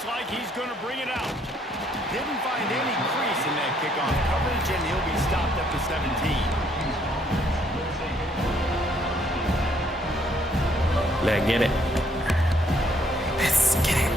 Looks like he's going to bring it out. Didn't find any crease in that kickoff coverage, and he'll be stopped at the 17. Let's get it. Let's get it.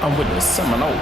I'm with the Seminoles.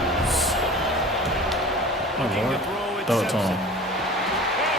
Oh, Lord. Throw it to him.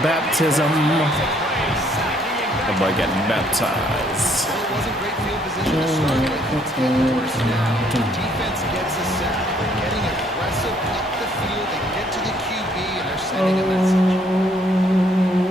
Baptism. The boy getting baptized. Wasn't great field position to start with. Let's get the first down. Defense gets a sack. They're getting aggressive up the field. They get to the QB and they're sending a message.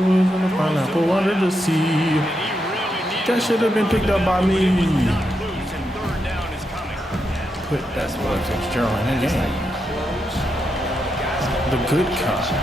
Oh, the pineapple under the sea. That should have been picked up by me. Put that boy Fitzgerald in the game. The good kind.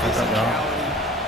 What's up, y'all?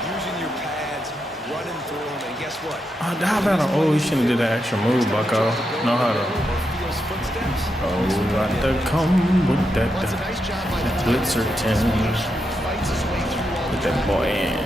Using your pads, running through them, and guess what? How about you shouldn't have did that extra move, Bucko. Know how to. Oh, got to come with that blitzer 10. Put that boy in.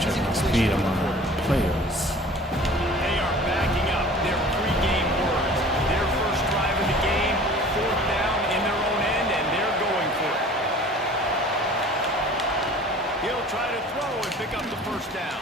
Check the speed of my players. They are backing up their pre-game words. Their first drive of the game, 4th down in their own end, and they're going for it. He'll try to throw and pick up the first down.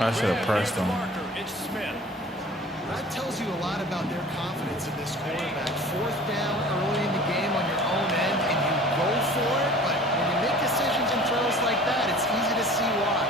I should have pressed him. It's Smith. That tells you a lot about their confidence in this quarterback. 4th down early in the game on your own end, and you go for it, but when you make decisions and throws like that, it's easy to see why.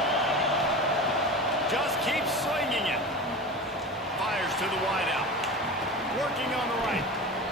Just keeps swinging it. Fires to the wideout. Working on the right.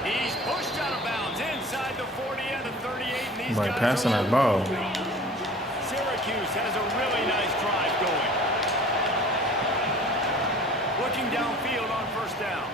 He's pushed out of bounds inside the 40 and the 38. And these By passing that ball. Syracuse has a really nice drive going. Looking downfield on 1st down.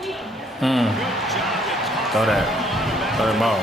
Good job to toss Throw that. Throw that ball.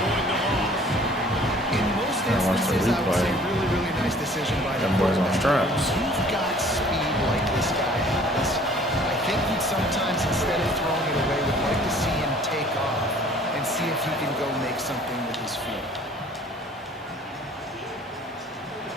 In most I watched the instances, I would replay. say really nice decision by the Them boys on quarterback. straps. You've got speed like this guy has. I think he'd sometimes, instead of throwing it away, would like to see him take off and see if he can go make something with his feet.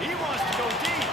He wants to go deep.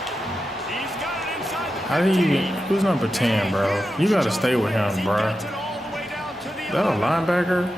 He's got it inside the 15. How do you? Who's number 10, bro? You gotta stay with him, bro. Gets it all the way down to the Is that a linebacker?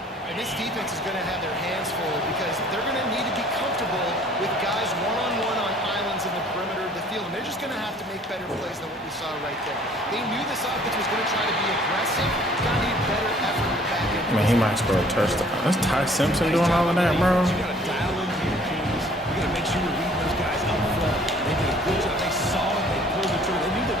And this defense is going to have their hands full because they're going to need to be comfortable with guys one-on-one on islands in the perimeter of the field. And they're just going to have to make better plays than what we saw right there. They knew this offense was going to try to be aggressive. Got to need better effort in the back end. I mean, he might score a touchdown. That's Ty Simpson doing all of that, bro. You got to dial in your cues. You got to make sure you're reading those guys up front. They did a good job. They saw it. They pulled the trigger. They knew the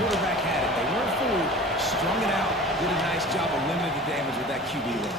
quarterback had it. They weren't fooled. Strung it out. Did a nice job of limiting the damage with that QB run.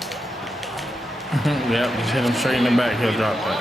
Yep, just hit him straight in the back. He'll drop that.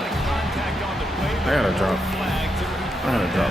I gotta drop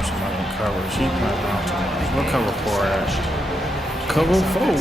somebody in cover. She playing around too much. What cover 4 at? Cover 4.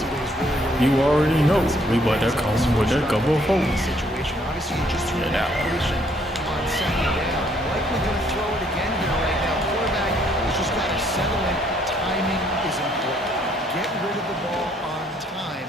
You already know. We about to come with that cover 4. Obviously, you just threw an action on 2nd down. Likely going to throw it again here right now. Quarterback has just got to settle in. Timing is important. Get rid of the ball on time.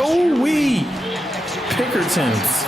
Oh, we Pickertons.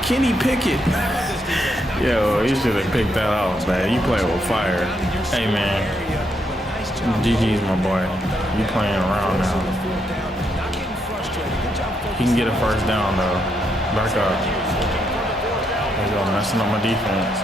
Kenny Pickett. Yo, you should have picked that off, man. You play with fire. Hey, man. GG's my boy. You playing around now. He can get a 1st down, though. Back up. There you go, messing up my defense.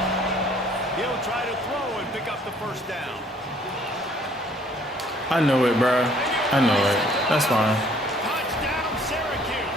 He'll try to throw and pick up the 1st down. I know it, bro. I know it. That's fine. Touchdown, Syracuse.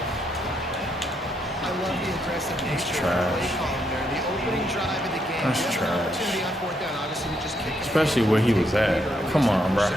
I love the aggressive nature of the play calling there. The opening drive of the game. That's You have an trash. opportunity on 4th down, obviously, to just kick it. Especially where he was at. Come on, bro.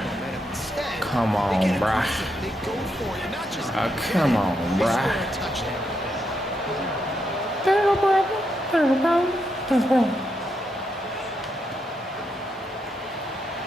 Come on, bro. They go for it, not just Come on, they bro. score a touchdown.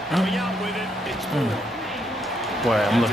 Coming out with it, it's Boy, I'm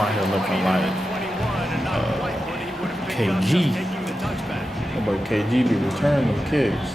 out here looking like 21 and not quite what he would have picked up KG. just taking the touchback. How about KG be returning the kicks?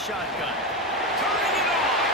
shotgun. Turning it on.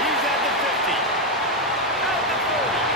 He's at the 50. At the 40.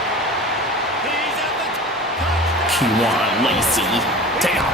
He's at the touchdown. Keywan Lacey. Take out.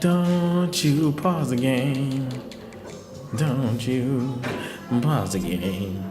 Don't you pause the game. Don't you pause the game.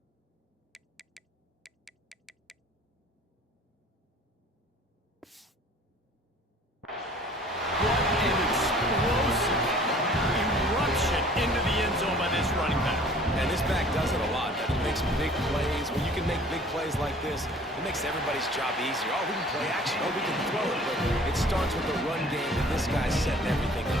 Into the end zone by this running back. And this back does it a lot. He makes big plays. When you can make big plays like this, it makes everybody's job easier. Oh, we can play action. Oh, we can throw it. But it starts with the run game, and this guy's setting everything up.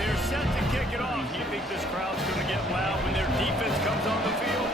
They're set to kick it off. You think this crowd's going to get loud when their defense comes on the field?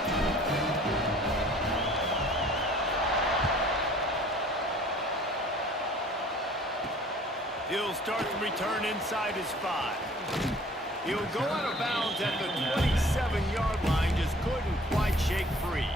He'll start the return inside his 5. He'll go out of bounds at the 27-yard line, just couldn't quite shake free.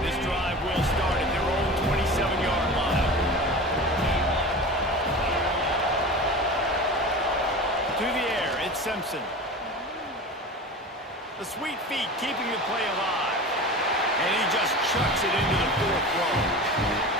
This drive will start at their own 27-yard line. To the air, it's Simpson. The sweet feet keeping the play alive. And he just chucks it into the 4th row.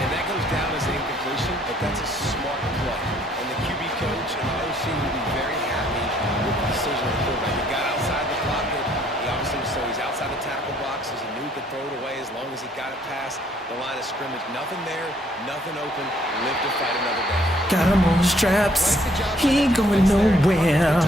And that goes down as an incompletion, but that's a smart play. And the QB coach and the OC will be very happy with the decision of the quarterback. He got outside the pocket. He obviously, so he's outside the tackle boxes. He knew he could throw it away as long as he got it past the line of scrimmage. Nothing there, nothing open. Live to fight another day. Got him on straps. He ain't going nowhere.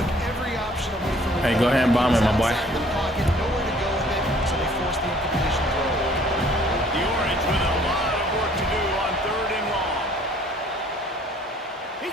Hey, go ahead and bomb him, my boy.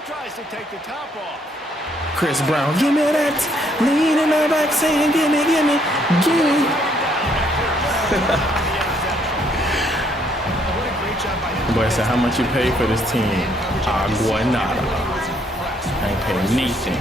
Tries to take the top off. Chris Brown, give me that. Lean in my back saying, give me. Boy said, how much you pay for this team? Agua nada. I ain't paying anything.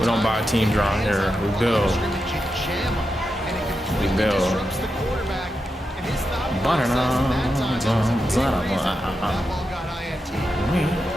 We don't buy a team drawn here. We build.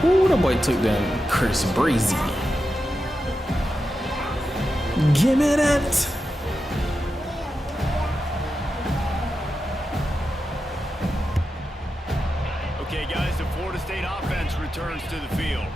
Ooh, that boy took that Chris Breezy. Give me that. Okay, guys, the Florida State offense returns to the field.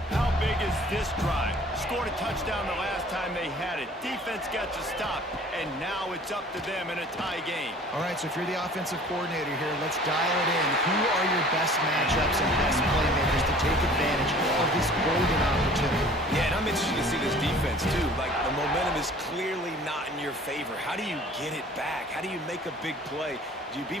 How big is this drive? Scored a touchdown the last time they had it. Defense gets a stop, and now it's up to them in a tie game. All right, so if you're the offensive coordinator here, let's dial it in. Who are your best matchups and best playmakers to take advantage of this golden opportunity? Yeah, and I'm interested to see this defense, too. Like, the momentum is clearly not in your favor. How do you get it back? How do you make a big play? Do you be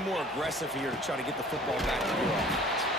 more aggressive here to try to get the football back to your offense?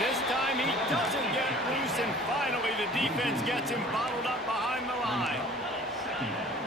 This time he doesn't get loose, and finally the defense gets him bottled up behind the line.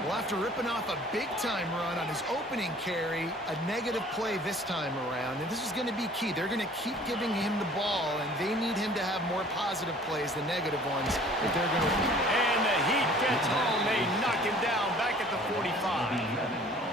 Well, after ripping off a big-time run on his opening carry, a negative play this time around, and this is going to be key. They're going to keep giving him the ball, and they need him to have more positive plays than negative ones if they're going to win. And the Heat gets home. They knock him down back at the 45.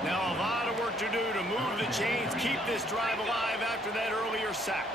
Now a lot of work to do to move the chains, keep this drive alive after that earlier sack.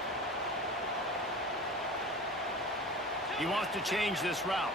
He wants to change this route.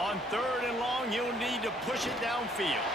On 3rd and long, he'll need to push it downfield.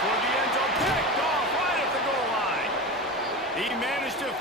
Toward the end zone, picked off right at the goal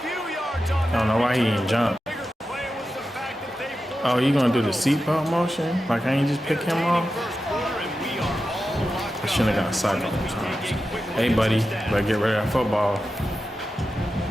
few yards on I don't know why he didn't jump. bigger play was the fact that they forced Oh, you gonna do the seatbelt motion? Like, I ain't just pick him off? first quarter, and we are all locked I shouldn't have got cycled sometimes. Hey, buddy, better get rid of that football.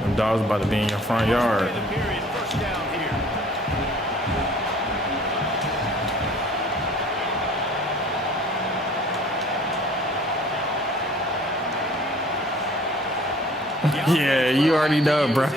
Them dogs about to be in your front yard. the period. First down here. Yeah, you already know, bro.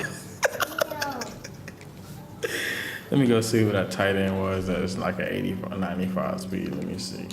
Let me go see what that tight end was. That was like an 85, 95 speed. Let me see.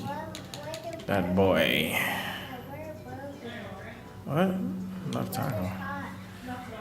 That boy. What? Left tackle.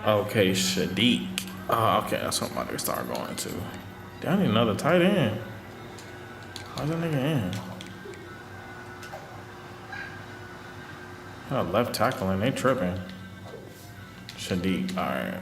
Okay, Shadiq. Oh, okay, that's what I'm about to start going to. Damn, I need another tight end. How's that nigga in? Left tackle and they tripping. Shadiq, alright.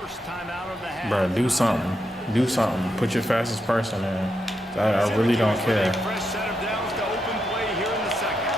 First time out of the half. Bro, do something. Do something. Put your fastest person in. I really don't care. Fresh set of downs to open play here in the second.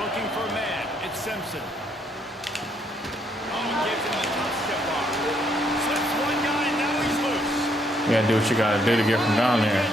Looking for a man. It's Simpson. Oh, gives him a tough step off. Slips one guy, and now he's loose. You gotta do what you gotta do to get from down there.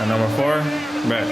And number 4, bet.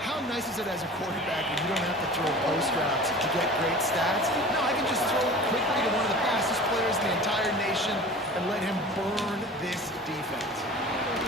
How nice is it as a quarterback when you don't have to throw post routes to get great stats? No, I can just throw it quickly to one of the fastest players in the entire nation and let him burn this defense.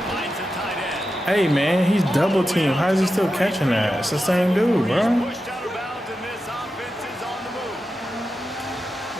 Finds a tight end. Hey man, he's double teamed. How is he still catching that? It's the same dude, bro. Pushed out of bounds, and this offense is on the move.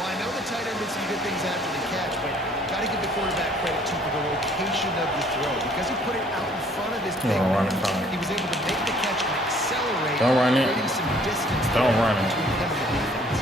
Well, I know the tight end did some good things after the catch, but got to give the quarterback credit too for the location of the throw because he put it out in front of his big man. He was able to make the catch and accelerate. Don't run it. creating some distance Don't there run it. between him and the defense.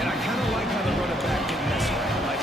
And I kind of like how the running back didn't mess around. Like,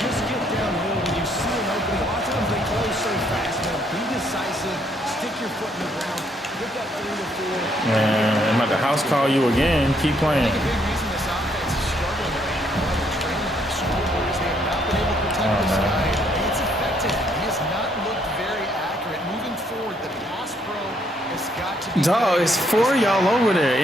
just get downhill when you see an opening. A lot of times they close so fast, man. Be decisive. Stick your foot in the ground. Get that 3 to 4. Man, I'm about to house call you again. Keep I playing. think a big reason this offense is struggling right now in training and scoreboard is they have not been able to protect this man. guy. It's affected him. He has not looked very accurate. Moving forward, the pass pro has got to be... Dog, it's 4 y'all over there.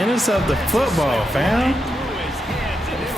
Intercept the football, fam.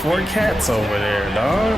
4 cats over there, dog.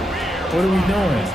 What are we doing?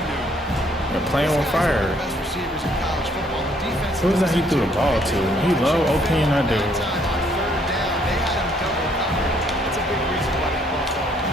We're playing with fire. Best receivers in college football. The defense... Who's that he threw the ball to? He low, OP, and I do. Time on third down, they had him double covered. That's a big reason why they bumped off.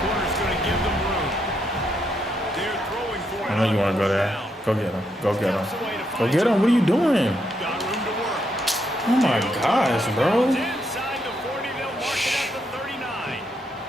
Corner's going to give them room. They're throwing for it. I know you want to go there. Go get him. Go get him. Go get him. What are you doing? Got room to work. Oh my gosh, bro. Inside the 40, they'll mark it at the 39.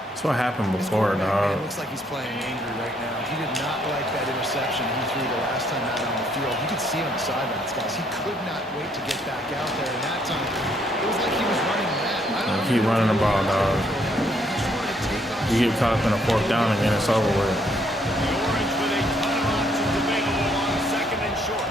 That's what happened before, Man, dog. looks like he's playing angry right now. He did not like that interception he threw the last time out on the field. You could see on the sidelines, guys. He could not wait to get back out there. And that time, it was like he was running mad. Keep running the ball, dog. He just wanted to take off. You get caught up in a 4th down again, it's over with. The Orange with a ton of options available on second and short.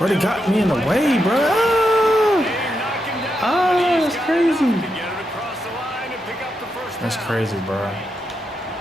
Bro, they got me in the way, bro. They're knocking down. Oh, that's crazy. To get it across the line and pick up the first That's down. crazy, bro.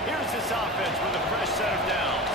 Here's this offense with a fresh set of downs.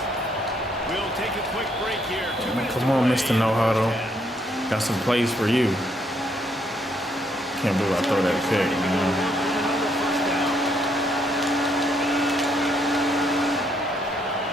We'll take a quick break here. 2 minutes Come on, away. Mr. No Huddle. Got some plays for you. Can't believe I throw that pick, man.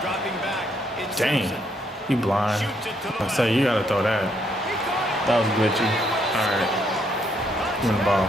Dropping back. It's Dang. Simpson. He blind. Shoots it to the I say, you got to throw that. That was glitchy. All right. Give me the ball.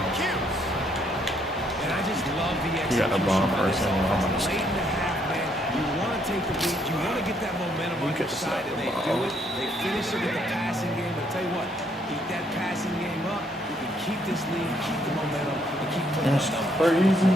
And I just love the You got the ball execution by first, this and I'm offense. gonna- Late in the half, man, you want to take the lead. You want to get that momentum on your side, and they do it. They finish it with the passing game. But I'll tell you what, keep that passing game up. You can keep this lead, keep the momentum, and keep putting That's up numbers. crazy.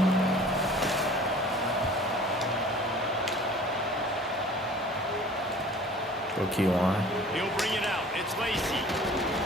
Go Keyline. He'll bring it out. It's Lacy.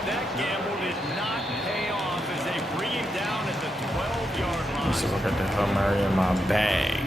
That gamble did not pay off as they bring him down at the 12-yard line. Let's look at the Hail Mary in my bag.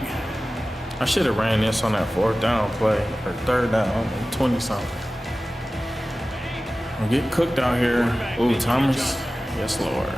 I should have ran this on that 4th down play, or 3rd down, 20-something. I'm getting cooked out here. Ooh, Thomas. Yes, Lord.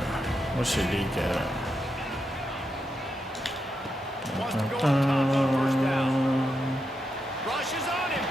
What should he get? Wants to go on top on first down. Rushes on him.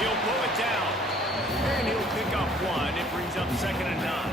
He'll pull it down. And he'll pick up 1. It brings up 2nd and 9.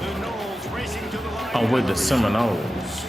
The Knowles racing to the line. I'm with the Seminoles.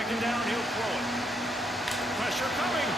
Second down, he'll throw it. Pressure coming.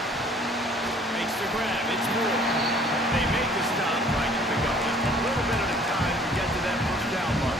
Makes the grab. It's Moore. They make the stop, trying to pick up just a little bit at a time to get to that first down mark.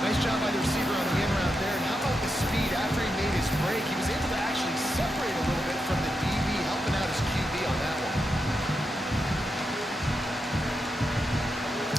Nice job by the receiver on the in route there. And how about the speed after he made his break? He was able to actually separate a little bit from the DB, helping out his QB on that one.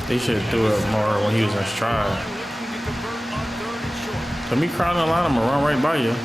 They should have threw it more when he was in stride. Looking to convert on third and short. Let me crowd the line, I'm gonna run right by you. On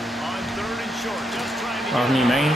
third and short, just trying to I mean, man,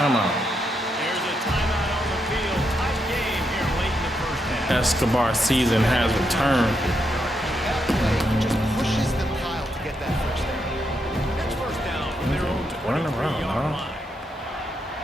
come on. There's a timeout on the field. Tight game here late in the first half. Escobar season has returned. That play just pushes the pile to get that first down. Next first down from their own Running around, 23-yard huh? line.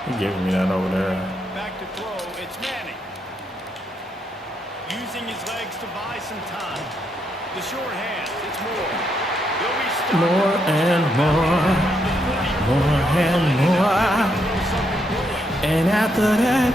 He giving me that over there. Back to throw, it's Manning. Using his legs to buy some time. The short hands, it's Moore. He'll be stopped. More and more, more and more. And after that,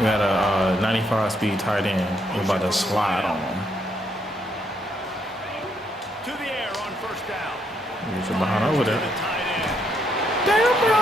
we got a 95 speed tight end. We're about to slide on him. To the air on first down. Get you behind over To there. the tight end. Damn, bro.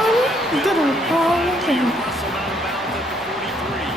Damn, Russell out of bounds at the 43.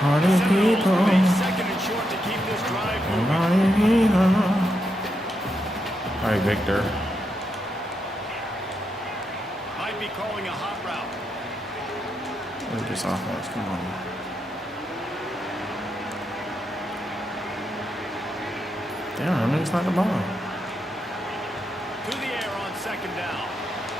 Party people. Second and short to keep this drive moving. Party people. All right, Victor. Might be calling a hot route. Look at this offense. Come on. Damn, niggas not the ball. To the air on second down.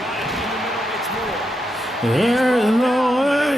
Got it in the middle, it's Moore. There is no way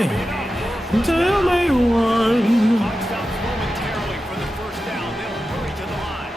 to make one. Clock stops momentarily for the first down. They'll hurry to the line.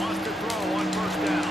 Wants to throw on first down.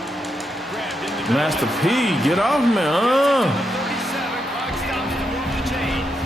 Grabbed in the middle. Master P, get off me, 37. Clock stops to move the chains.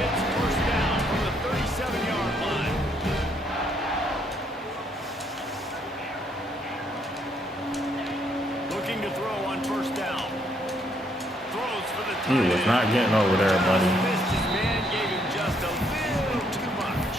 It's first down from the 37-yard line. Looking to throw on first down. Throws for the He was not getting over there, buddy. Missed his man, gave him just a little too much.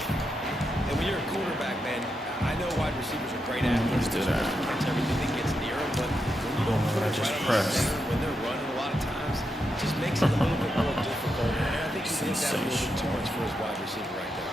And when you're a quarterback, man, I know wide receivers are great athletes. Let's do that. Catch everything that gets near them, but when you don't put I it just right on the pressed. center, when they're running a lot of times, it just makes it a little bit more difficult. And I think he did that a little bit too much for his wide receiver right there.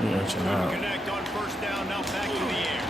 Yeah, chill out. Connect on first down, now back to the air.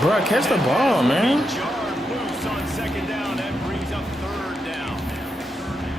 Bro, catch the ball, man. Jarred loose on second down. That brings up third down.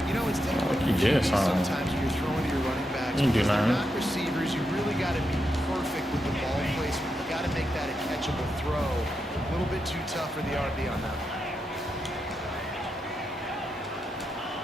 You know, it's Like you did something. sometimes when you're throwing to your running backs. You do because they're nothing. not receivers. You really got to be perfect with the ball placement. You got to make that a catchable throw. A little bit too tough for the RB on that.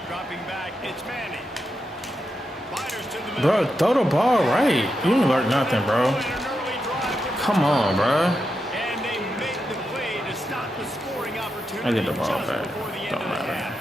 Dropping back, it's Manning. Fighters to the middle. Bro, throw the ball right. You didn't learn nothing, bro. An early drive with Come on, bro. And they make the play to stop the scoring opportunity. I get the ball just back. before the end Don't of the matter. half.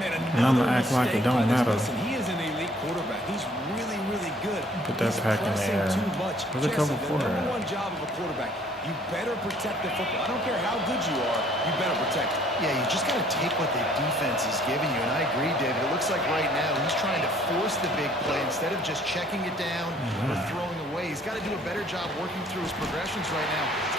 Man, And I'ma another act like it mistake don't by this- matter. Listen, he is an elite quarterback. He's really, really good. Put that He's pack in pressing there. too much. Where's the cover Jesse, for the it? number one job of a quarterback, you better protect the football. I don't care how good you are, you better protect it. Yeah, you just got to take what the defense is giving you. And I agree, David. It looks like right now he's trying to force the big play instead of just checking it down or throwing away. He's got to do a better job working through his progressions right now. He's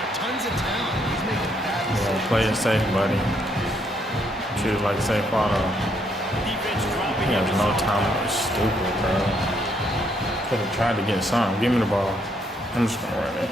got tons of talent. He's making bad decisions. Play it safe, buddy. Choose like safe auto. Defense dropping He has into no zone. time. Stupid, bro. Could have tried to get something. Give me the ball. I'm just gonna run it.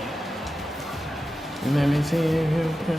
Let me see if you can.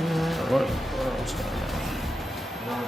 What else going on?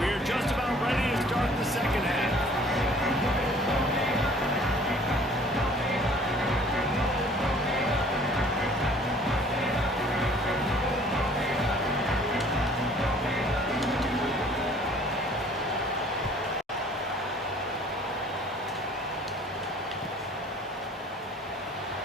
We're just about ready to start the second half.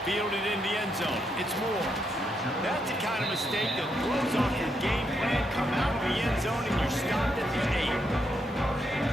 Fielded in the end zone. It's Moore. That's the kind of mistake that throws off your game plan. Come out of the end zone and you're stopped at the 8.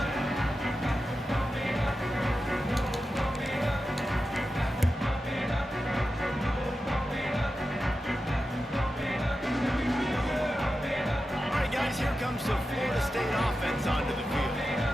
All right, guys, here comes the Florida State offense onto the field.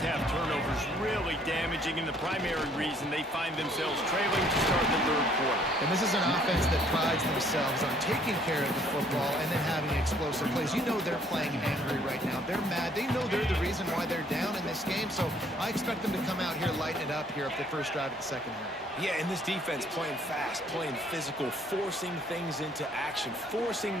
half turnovers really damaging, and the primary reason they find themselves trailing to start the third quarter. And this is an offense that prides themselves on taking care of the football and then having explosive plays. You know they're playing angry right now. They're mad. They know they're the reason why they're down in this game, so I expect them to come out here, lighten it up here up the first drive of the second half. Yeah, and this defense playing fast, playing physical, forcing things into action, forcing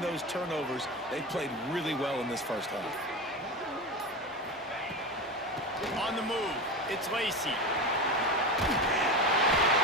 those turnovers. They played really well in this first half. On the move, it's Lacey.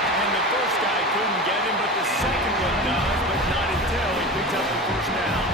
And the first guy couldn't get him, but the second one does, but not until he picks up the first down.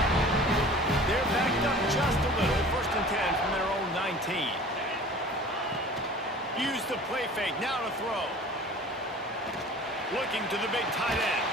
They're backed up just a little, 1st and 10 from their own 19. Use the play fake, now to throw. Looking to the big tight end.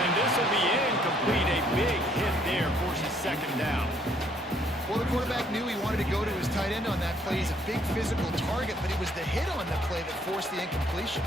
And this will be incomplete. A big hit there forces 2nd down. Well, the quarterback knew he wanted to go to his tight end on that play. He's a big physical target, but it was the hit on the play that forced the incompletion.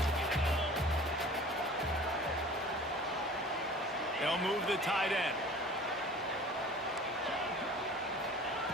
They'll move the tight end.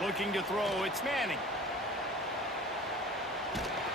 Looking to throw, it's Manning.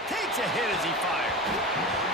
Takes a hit as he fires.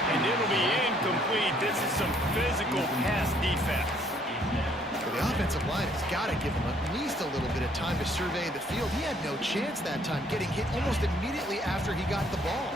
And it'll be incomplete. This is some physical pass defense. The offensive line has got to give him at least a little bit of time to survey the field. He had no chance that time, getting hit almost immediately after he got the ball.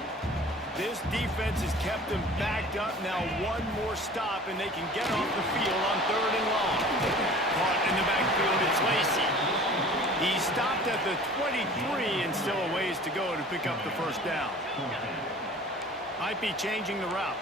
This defense has kept them backed up. Now one more stop, and they can get off the field on 3rd and long. Caught in the backfield, it's Lacey. He stopped at the 23 and still a ways to go to pick up the first down. Might be changing the route.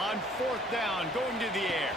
On 4th down, going to the air.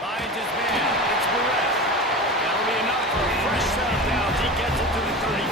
Finds his man. It's Perez. That'll be enough for a fresh set of downs. He gets it to the 32.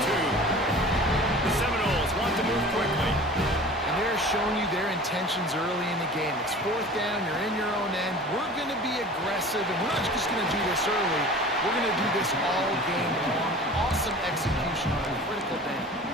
The Seminoles want to move quickly. And they're showing you their intentions early in the game. It's 4th down. You're in your own end. We're going to be aggressive, and we're not just going to do this early. We're going to do this all game long. Awesome execution on a critical down.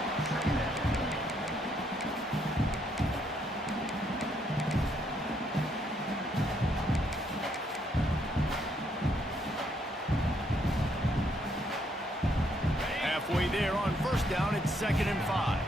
Halfway there on 1st down, it's 2nd and 5.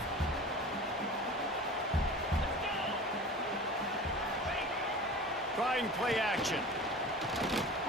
Trying play action.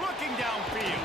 Looking downfield.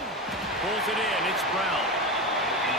Pulls it in. It's Brown.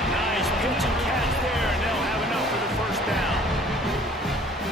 Nice pitch and catch there, and they'll have enough for the first down.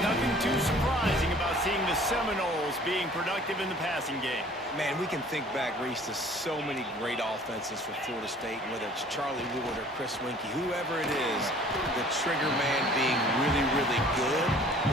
Nothing too surprising about seeing the Seminoles being productive in the passing game. Man, we can think back, Reese, to so many great offenses for Florida State, whether it's Charlie Ward or Chris Winkie, whoever it is, the trigger man being really, really good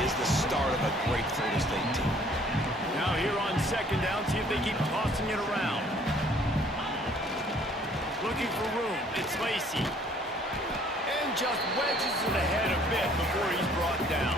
is the start of a great Florida State team. Now here on 2nd down, see if they keep tossing it around. Looking for room, it's Lacey. And just wedges it ahead a bit before he's brought down.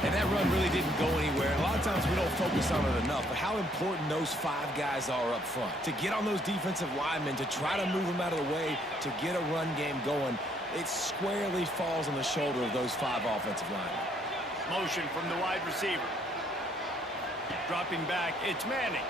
And that run really didn't go anywhere. A lot of times we don't focus on it enough, but how important those 5 guys are up front. To get on those defensive linemen, to try to move them out of the way, to get a run game going, it squarely falls on the shoulder of those 5 offensive linemen. Motion from the wide receiver. Dropping back, it's Manning.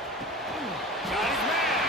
Got his man.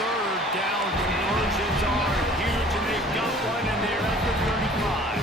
3rd down conversions are huge, and they've got one, and they're at the 35.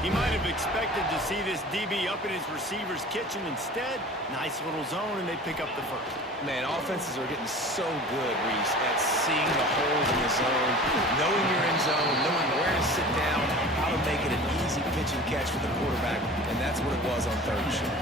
He might have expected to see this DB up in his receiver's kitchen. Instead, nice little zone, and they pick up the first. Man, offenses are getting so good, Reese, at seeing the holes in the zone, knowing you're in zone, knowing where to sit down, how to make it an easy pitch and catch for the quarterback, and that's what it was on 3rd and short.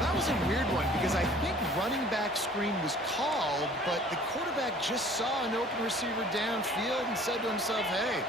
That was a weird one because I think running back screen was called, but the quarterback just saw an open receiver downfield and said to himself, hey,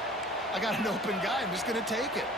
I got an open guy. I'm just going to take it.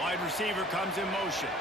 Wide receiver comes in motion.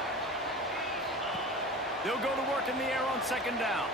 They'll go to work in the air on 2nd down.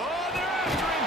Oh, they're after him.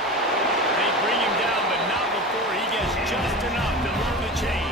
They bring him down, but not before he gets just enough to load the chain.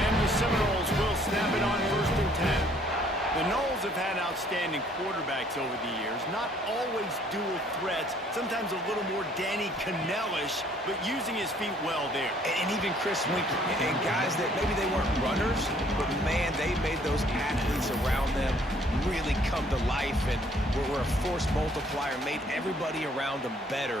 And the Seminoles will snap it on 1st and 10. The Noles have had outstanding quarterbacks over the years, not always dual threats, sometimes a little more Danny Cannell-ish, but using his feet well there. And even Chris Winkie, and guys that maybe they weren't runners, but man, they made those athletes around them really come to life and were a force multiplier, made everybody around them better,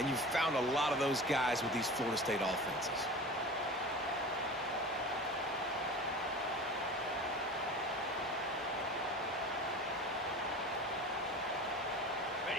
and you found a lot of those guys with these Florida State offenses.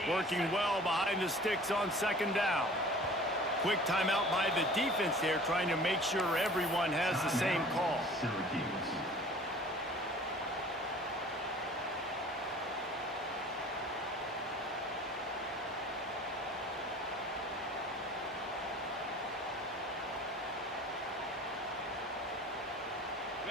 Working well behind the sticks on second down. Quick timeout by the defense there, trying to make sure everyone has the same call.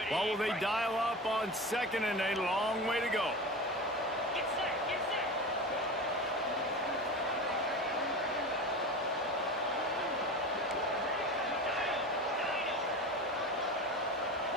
What will they dial up on second and a long way to go?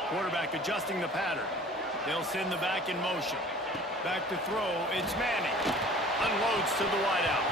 Quarterback adjusting the pattern. They'll send the back in motion. Back to throw. It's Manning. Unloads to the wideout.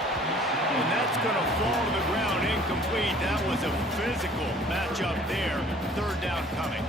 And that's going to fall to the ground incomplete. That was a physical matchup there. Third down coming.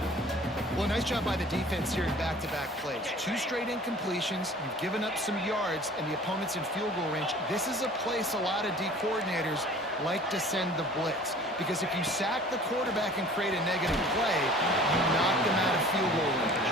Well, nice job by the defense here in back-to-back plays. 2 straight incompletions. You've given up some yards, and the opponent's in field goal range. This is a place a lot of D coordinators like to send the blitz, because if you sack the quarterback and create a negative play, you knock them out of field goal range.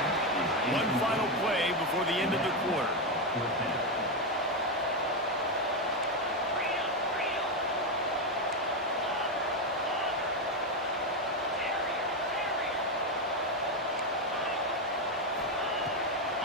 One final play before the end of the quarter.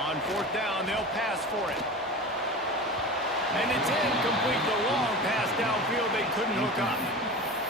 On fourth down, they'll pass for it. And it's incomplete. The long pass downfield, they couldn't hook up.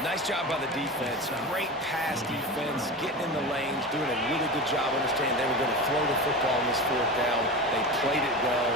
Nice job by the defense. Great pass defense, getting in the lanes, doing a really good job understanding they were going to throw the football on this fourth down. They played it well.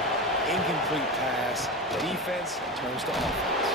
Incomplete pass. Defense turns to offense.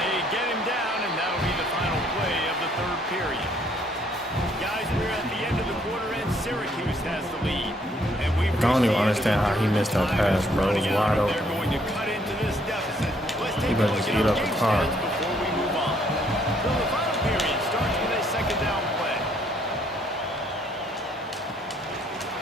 They get him down, and that'll be the final play of the third period. Guys, we're at the end of the quarter, and Syracuse has the lead. And we I don't even understand how he missed that pass, bro. It was wide open. They're going to cut into this deficit. Let's take He better just eat up the clock. before we move on. So the final period starts with a second down play.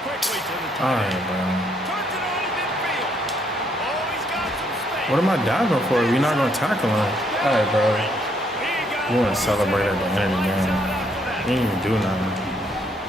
Quickly to the All right, bro. turns it on in midfield. Oh, he's got some space. What am I diving for? We're not going to tackle him. All right, bro. You want to celebrate at the end of the game. You didn't even do nothing.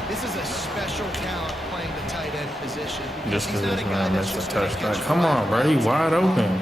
This is a special talent playing the tight end position. Just because He's this not a guy man that's missed a just gonna touchdown. catch Come on, bro. He wide open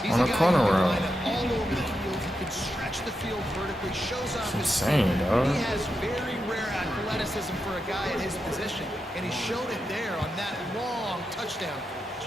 He's on a a guy corner who can route. line up all over the field. He can stretch the field vertically, shows off his insane, speed. dog. He has very rare athleticism for a guy at his position, and he showed it there on that long touchdown catch.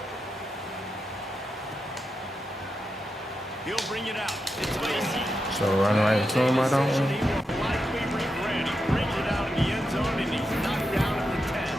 He'll bring it out. It's Lacy. So run right to him, I don't He want. will likely regret. He brings it out in the end zone, and he's knocked down at the 10.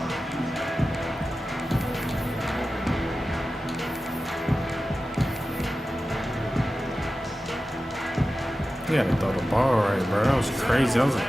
He had to throw the ball right, bro. That was crazy. That was a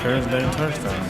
Thursday touchdown.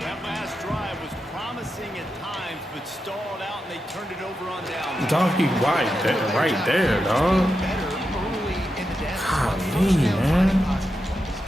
That last drive was promising at times, but stalled out, and they turned it over on down. Dog, he wide there, right there, dog. Better early in the down. Golly, man.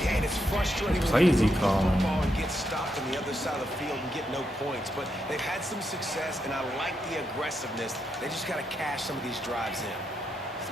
Yeah, and it's frustrating Plays he when you calling. throw the football and get stopped on the other side of the field and get no points. But they've had some success, and I like the aggressiveness. They just got to cash some of these drives in.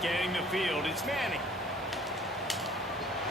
Scanning the field, it's Manning.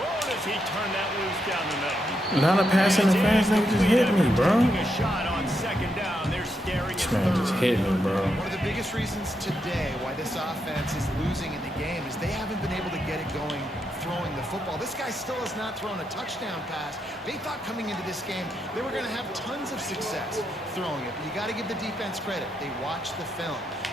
Oh, does he turn that loose down the middle? Not a pass interference, nigga just hit me, bro. Taking a shot on second down. They're staring This at man just third. hit me, bro. One of the biggest reasons today why this offense is losing in the game is they haven't been able to get it going throwing the football. This guy still has not thrown a touchdown pass. They thought coming into this game they were going to have tons of success throwing it. But you got to give the defense credit. They watched the film.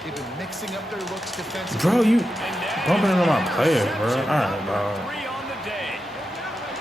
They've been mixing up their looks defensively. Bro, you And now bumping into my player, bro. All right, bro. 3 on the day.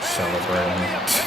Celebrating. Pick 6.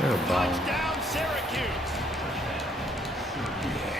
You're a bum. Touchdown, Syracuse.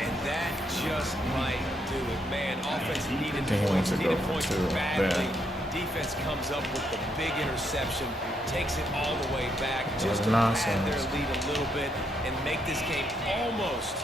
And that just might do it, man. Offense needed Think he wants points, to go needed for points two. badly. Yeah. Defense comes up with the big interception, takes it all the way back, just to nonsense. add their lead a little bit and make this game almost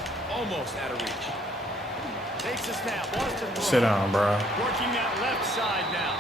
out of reach. Takes a snap. Wants to throw. Sit down, bro. Working that left side now.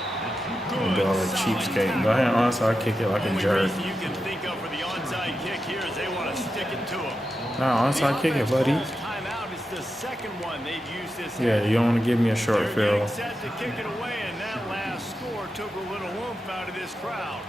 I'm doing a cheapskate. Go ahead, onside kick it like a Only jerk. reason you can think of for the onside kick here is they want to stick it to him. Nah, onside kick it, buddy. Timeout is the second one they've used this. Yeah, you don't want to give me a short They're getting field. set to kick it away, and that last score took a little oomph out of this crowd.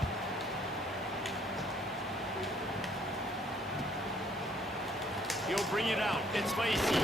He'll bring it out. It's Lacey.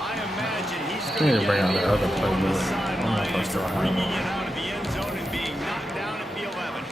I imagine he's I going need to to bring out the other on the playbook. I don't know if I sideline still after have bringing it. it out of the end zone and being knocked down at the 11.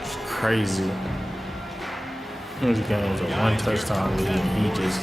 It's crazy. This game was a one touchdown lead. He just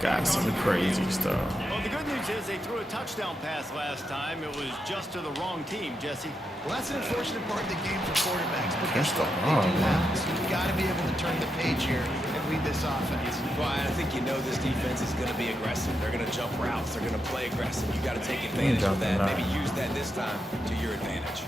got some crazy stuff. Well, the good news is they threw a touchdown pass last time. It was just to the wrong team, Jesse. Well, that's an unfortunate part of the game for quarterbacks. But That's the they wrong, do man. happen. So you've got to be able to turn the page here and lead this offense. Brian, I think you know this defense is going to be aggressive. They're going to jump routes. They're going to play aggressive. You got to take advantage of that. Maybe use that this time to your advantage.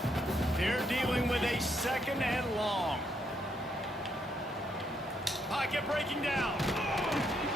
They're dealing with a 2nd and long. Pocket breaking down.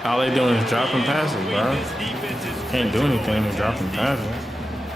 All they doing is dropping passes, bro. This defense is Can't do anything to dropping passes.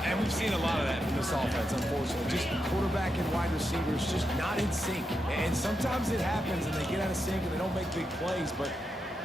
And we've seen a lot of that from this offense, unfortunately. Just quarterback and wide receivers just not in sync. And sometimes it happens and they get out of sync and they don't make big plays. But,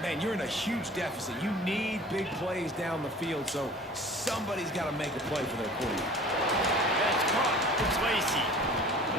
man, you're in a huge deficit. You need big plays down the field. So somebody's got to make a play for their quarterback. That's caught. It's Lacey.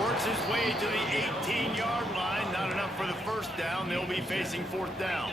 Works his way to the 18-yard line. Not enough for the first down. They'll be facing 4th down.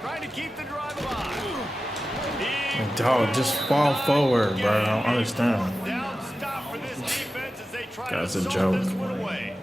Trying to keep the drive alive. Dog, just fall forward, bro. I don't understand. Down stop for this defense as they try That's to a soak joke. this one away.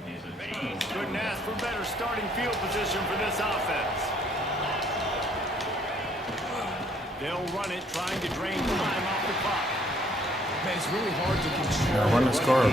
Couldn't ask for better starting field position for this offense. They'll run it, trying to drain time off the clock. Man, it's really hard to control. Yeah, run the score.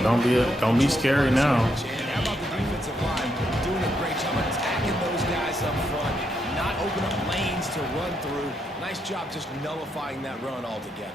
Don't be scary now. And how about the defensive line doing a great job of attacking those guys up front, not open up lanes to run through. Nice job just nullifying that run altogether.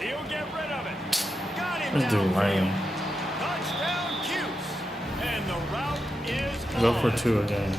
He'll get rid of it. Got him Let's do downfield. lane. Touchdown, Cuse. And the route is Go on. for 2 again.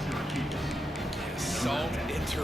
Salt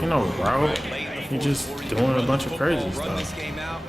You know, route. He just doing a bunch of crazy Run stuff. this game out?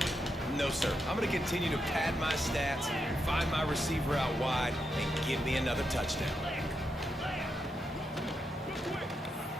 No, sir. I'm going to continue to pad my stats, find my receiver out wide, and give me another touchdown.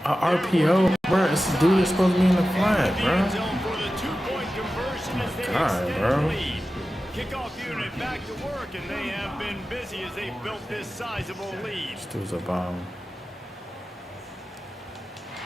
RPO, bro. This dude is supposed to be in the flat, The bro. end zone for the 2-point conversion as they God, extend bro. the lead. Kickoff unit back to work, and they have been busy as they've built this sizable lead. This dude's a bomb.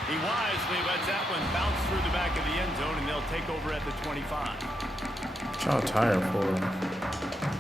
He wisely lets that one bounce through the back of the end zone, and they'll take over at the 25. What y'all tired for?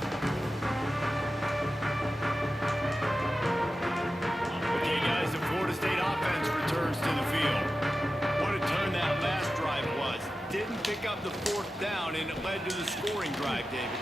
Okay, guys, the Florida State offense returns to the field. What a turn that last drive was. Didn't pick up the 4th down, and it led to the scoring drive, David.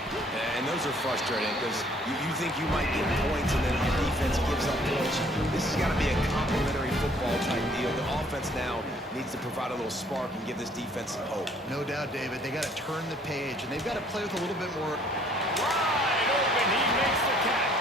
And those are frustrating because you think you might get points and then your defense gives up points. This has got to be a complementary football type deal. The offense now needs to provide a little spark and give this defense some hope. No doubt, David. They got to turn the page, and they've got to play with a little bit more. Wide open, he makes the catch.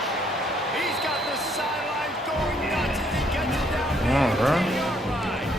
He's got the sidelines going nuts as he gets it down to the on, bro. 18-yard line.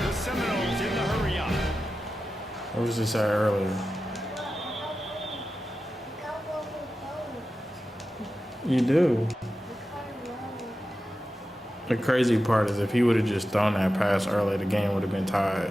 The Seminoles in the hurry up. What was this at earlier? You do. The crazy part is if he would have just thrown that pass earlier, the game would have been tied.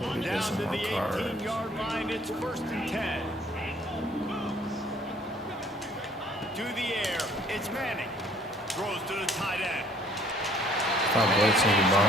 On Get down some to more the cards. 18-yard line, it's 1st and 10. To the air, it's Manning. Throws to the tight end. Stop blitzing you, bro.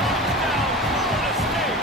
Touchdown, Florida State.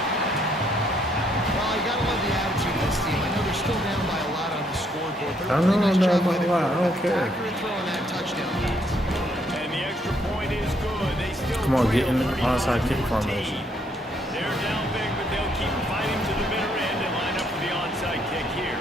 Well, you got to love the attitude of this team. I know they're still down by a lot on the scoreboard, but I a really know nice they're job down by by the a lot. I don't quarterback. care. Accurate throw on that touchdown pass. And the extra point is good. They still Come on, get in the trail onside kick 31-14. formation. They're down big, but they'll keep fighting to the bitter end and line up for the onside kick here.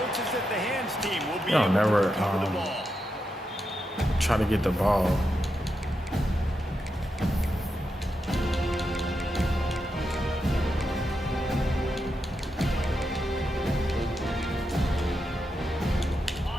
Looks as if the hands team will be Y'all able never, to recover the ball. Try to get the ball.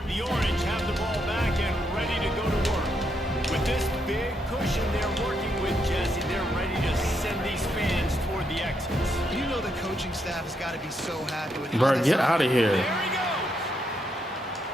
The Orange have the ball back and ready to go to work. With this big cushion they're working with, Jesse, they're ready to send these fans toward the exits. You know the coaching staff has got to be so happy with Bro, get out of here. There he goes.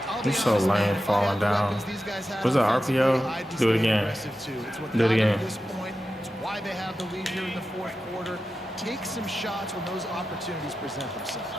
I'll You're be so honest, man, lame if I falling had the down. weapons these guys had Was that offensively, RPO? I'd be Do it staying again. aggressive too. It's what Do it got them again. at this point. It's why they have the lead here in the 4th quarter. take some shots when those opportunities present themselves.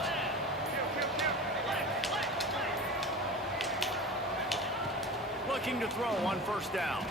Looking to throw on first down.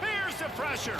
Here's the pressure.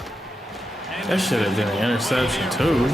And That should have been an interception too.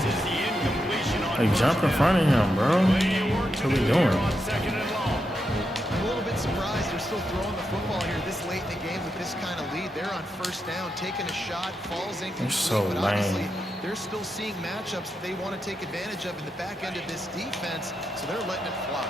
Like jump in front of him, bro. What are we doing? I'm a little bit surprised they're still throwing the football here this late in the game with this kind of lead. They're on first down, taking a shot, falls incomplete. So but lame. obviously, they're still seeing matchups that they want to take advantage of in the back end of this defense, so they're letting it fly.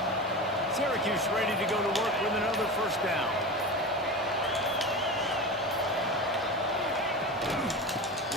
Syracuse ready to go to work with another first down.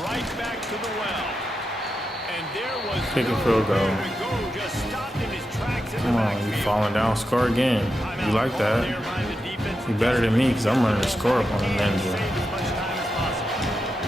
Right back to the well. And there was Kick a field goal. nowhere to go, just stopped in his tracks in Come the on, you backfield. falling down, score again. You like that? There by the defense. You better than me because I'm running the score up on the Save ninja. as much time as possible.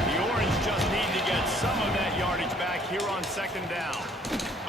The Orange just need to get some of that yardage back here on second down.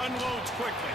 Unloads quickly.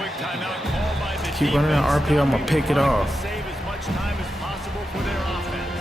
Quick timeout call by the Keep running that defense. RPO, I'm gonna pick it off. Save as much time as possible for their offense.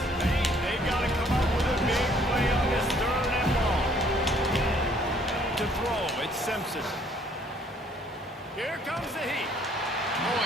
They've got to come up with a big play on this third and long. To throw, it's Simpson. Here comes the heat.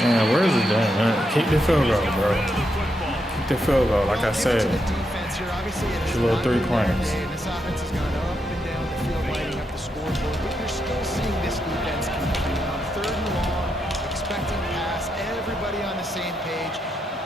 Man, where is it going, man? Kick the field goal, bro. Kick the field goal, like I said. It's a little 3 points. This offense has gone up and down the field, lighting up the scoreboard, but you're still seeing this defense compete on third and long, expecting pass, everybody on the same page,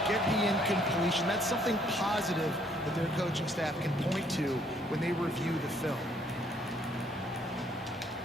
get the incompletion. That's something positive that their coaching staff can point to when they review the film.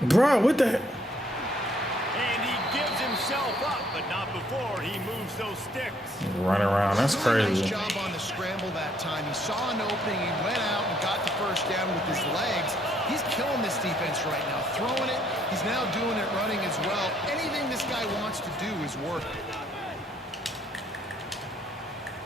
Bro, what the? And he gives himself up, but not before he moves those sticks. Run around, that's Really crazy. nice job on the scramble that time. He saw an opening, he went out and got the first down with his legs. He's killing this defense right now, throwing it. He's now doing it running as well. Anything this guy wants to do is working.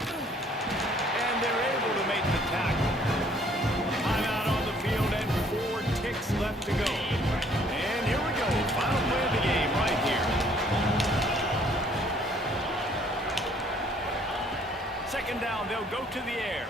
And they're able to make the tackle. Timeout on the field and 4 ticks left to go. And here we go. Final play of the game right here. Second down, they'll go to the air.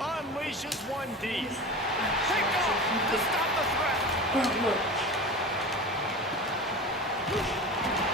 Unleashes one deep. Pick off to stop the threat.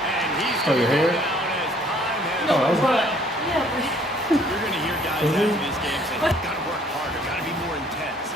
And he's Oh, going your to go hair? down as time has No, that's run out. You're going to hear guys after this game say, got to work harder, got to be more intense.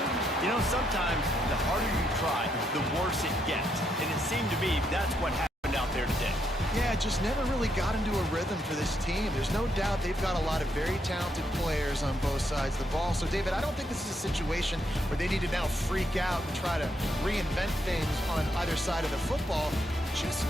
You know, sometimes the harder you try, the worse it gets. And it seemed to me that's what happened out there today. Yeah, just never really got into a rhythm for this team. There's no doubt they've got a lot of very talented players on both sides of the ball. So, David, I don't think this is a situation where they need to now freak out and try to reinvent things on either side of the football. Just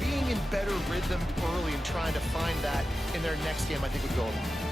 being in better rhythm early and trying to find that in their next game, I think would go a long way.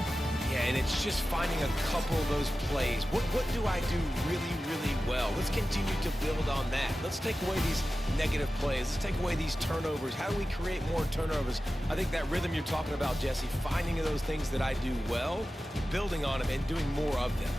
Yeah, and it's just finding a couple of those plays. What do I do really, really well? Let's continue to build on that. Let's take away these negative plays. Let's take away these turnovers. How do we create more turnovers? I think that rhythm you're talking about, Jesse, finding those things that I do well, building on them, and doing more of them.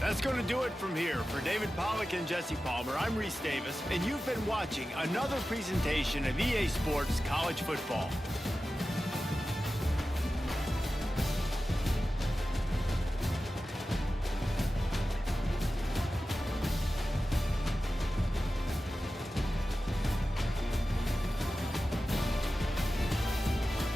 That's going to do it from here. For David Pollack and Jesse Palmer, I'm Reese Davis, and you've been watching another presentation of EA Sports College Football.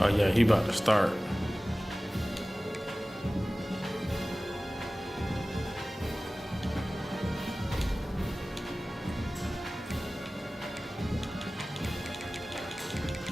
Oh yeah, he about to start.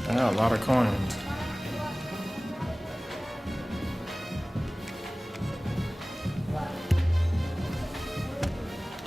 I got a lot of coins.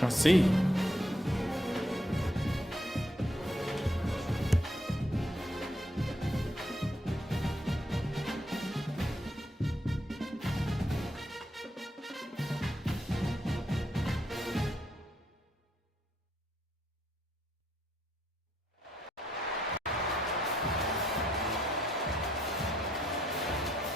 Let's see.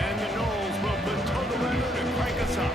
And the Knowles will put total under to crank us up.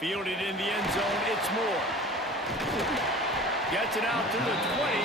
Fielded in the end zone, it's Moore. Gets it out to the 20,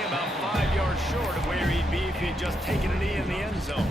about 5 yards short of where he'd be if he had just taken a knee in the end zone.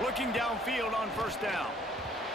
Looking downfield on first down.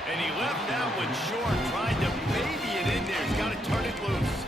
And he left that one short, tried to baby it in there. He's got to turn it loose.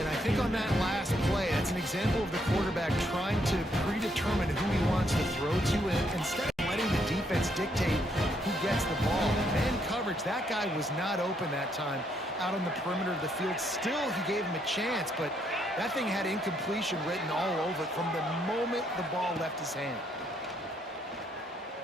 And I think on that last play, that's an example of the quarterback trying to predetermine who he wants to throw to, and instead of letting the defense dictate who gets the ball. Man coverage, that guy was not open that time out on the perimeter of the field. Still, he gave him a chance, but that thing had incompletion written all over it from the moment the ball left his hand.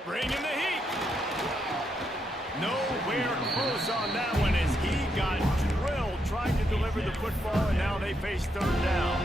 Bringing the heat. Nowhere close on that one as he got drilled trying to deliver the football, and now they face third down.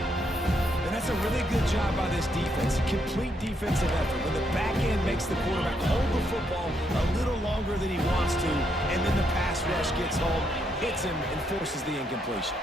And that's a really good job by this defense. A complete defensive effort. When the back end makes the quarterback hold the football a little longer than he wants to, and then the pass rush gets home, hits him, and forces the incompletion.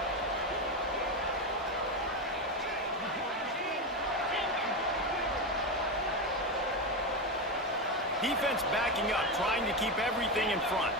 Defense backing up, trying to keep everything in front.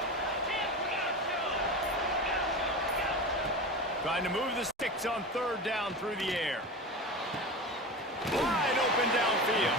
Trying to move the sticks on third down through the air. Wide open downfield.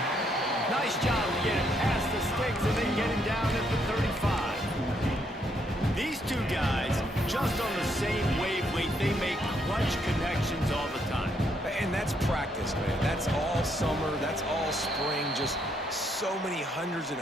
Nice job to get it past the sticks and then get him down at the 35. These two guys, just on the same wavelength, they make clutch connections all the time. And that's practice, man. That's all summer. That's all spring. Just so many hundreds and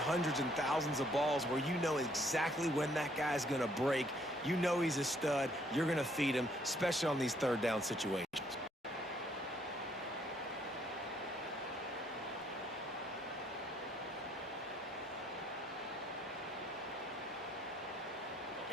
thousands of balls where you know exactly when that guy's going to break. You know he's a stud. You're going to feed him, especially on these third down situations.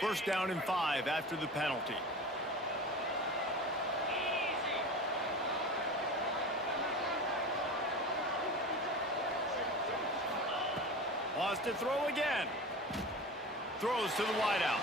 First down and 5 after the penalty. Wants to throw again. Throws to the wideout.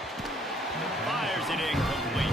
Fires it incomplete.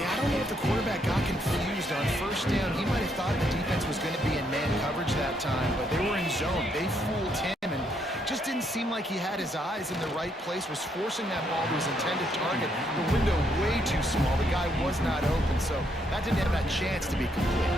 Yeah, I don't know if the quarterback got confused on first down. He might have thought the defense was going to be in man coverage that time, but they were in zone. They fooled him and just didn't seem like he had his eyes in the right place, was forcing that ball to his intended target. The window way too small. The guy was not open, so that didn't have that chance to be complete.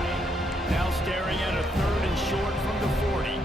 Now staring at a third and short from the 40.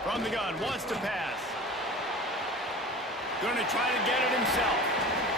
From the gun, wants to pass. Going to try to get it himself.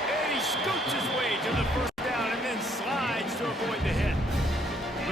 And he scoots his way to the first down and then slides to avoid the hit.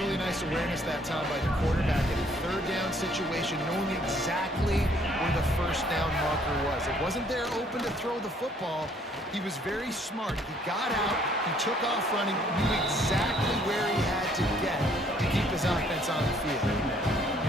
Really nice awareness that time by the quarterback in a third down situation, knowing exactly where the first down marker was. It wasn't there open to throw the football. He was very smart. He got out, he took off running, knew exactly where he had to get to keep his offense on the field.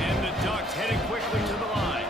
And the Ducks headed quickly to the line.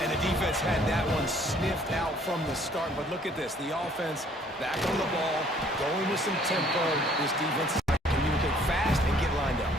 And the defense had that one sniffed out from the start. But look at this. The offense back on the ball, going with some tempo. This defense is going to communicate fast and get lined up.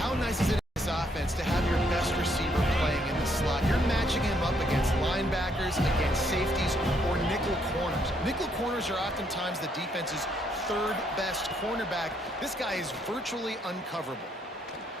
How nice is it in this offense to have your best receiver playing in the slot? You're matching him up against linebackers, against safeties, or nickel corners. Nickel corners are oftentimes the defense's third best cornerback. This guy is virtually uncoverable.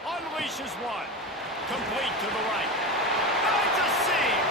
Unleashes one. Complete to the right. Finds a seam.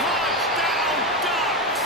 Touchdown Ducks!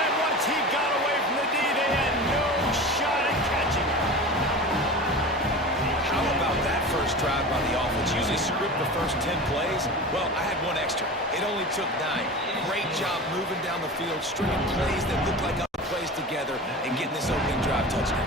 And once he got away from the D, they had no shot at catching him. How about that first drive by the offense? Usually script the first 10 plays. Well, I had one extra. It only took 9. Great job moving down the field, stringing plays that look like other plays together, and getting this opening drive touchdown.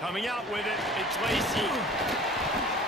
Coming out with it, it's Lacy.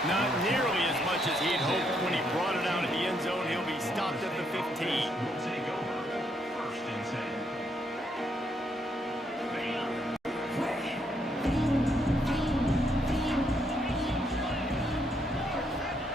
Not nearly as much as he'd hoped when he brought it out in the end zone. He'll be stopped at the 15.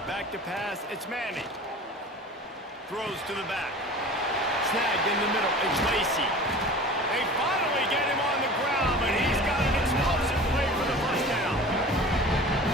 Back to pass, it's Manning. Throws to the back. Snagged in the middle, it's Lacy. They finally get him on the ground, but he's got an explosive play for the first down.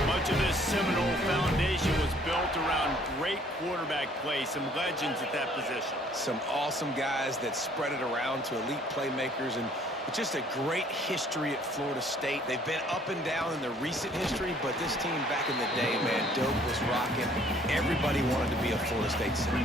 Much of this Seminole foundation was built around great quarterback play, some legends at that position. Some awesome guys that spread it around to elite playmakers, and just a great history at Florida State. They've been up and down in the recent history, but this team back in the day, man, Doak was rocking. Everybody wanted to be a Florida State center.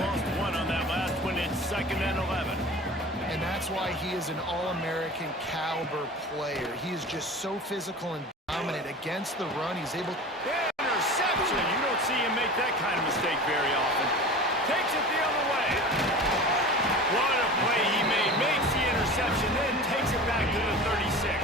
Lost one on that last one. It's 2nd and 11. And that's why he is an All-American caliber player. He is just so physical and dominant against the run. He's able... Interception! You don't see him make that kind of mistake very often. Takes it the other way. What a play he made. Makes the interception, then takes it back to the 36.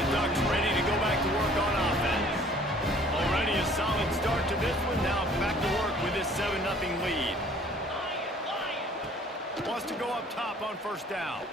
The Ducks ready to go back to work on offense. Already a solid start to this one. Now back to work with this 7-0 lead. Wants to go up top on first down.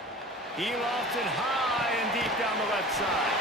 He lofts it high and deep down the left side.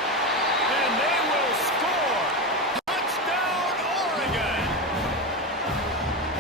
And they will score! Touchdown, Oregon!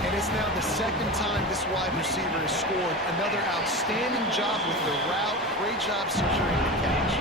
And it's now the second time this wide receiver has scored. Another outstanding job with the route. Great job securing the catch.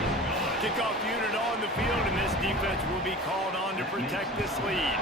Kickoff unit on the field, and this defense will be called on to protect this lead.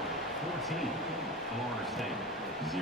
14, Florida State.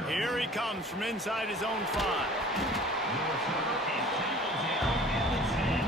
Here he comes from inside his own 5. Your server is tackled down at the 10.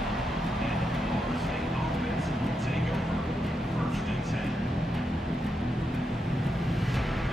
And the Florida State offense will take over 1st and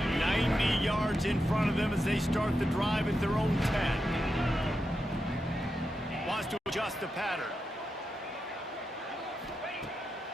10. 90 yards in front of them as they start the drive at their own 10. Wants to adjust the pattern.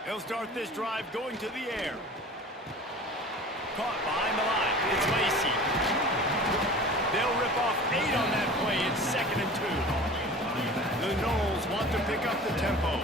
He'll start this drive going to the air. Caught behind the line. It's Lacy. They'll rip off 8 on that play. It's 2nd and 2. The Noles want to pick up the tempo.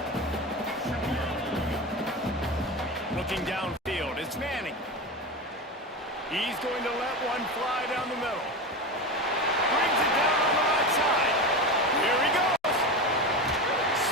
Looking downfield, it's Manning. He's going to let one fly down the middle. Brings it down on the right side. Here he goes.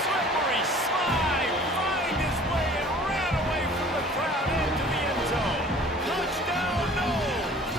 Slippery slide. Find his way and ran away from the crowd into the end zone. Touchdown, Noles.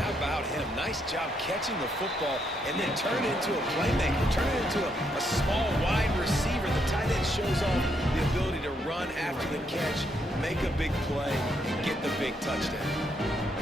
How about him? Nice job catching the football and then turn it into a playmaker, turn it into a small wide receiver. The tight end shows off the ability to run after the catch, make a big play, and get the big touchdown.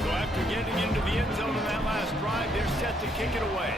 So after getting into the end zone on that last drive, they're set to kick it away.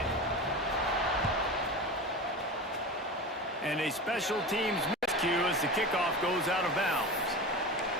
And a special teams miscue as the kickoff goes out of bounds.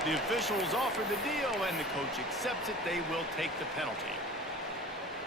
The officials offer the deal, and the coach accepts it. They will take the penalty.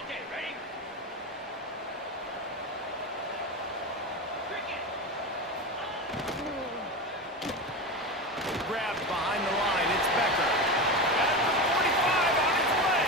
Okay, ready? Grabbed behind the line. It's Becker. At the 45 on his way.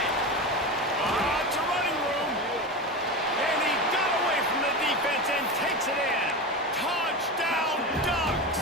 To running room. And he got away from the defense and takes it in. Touchdown, Ducks!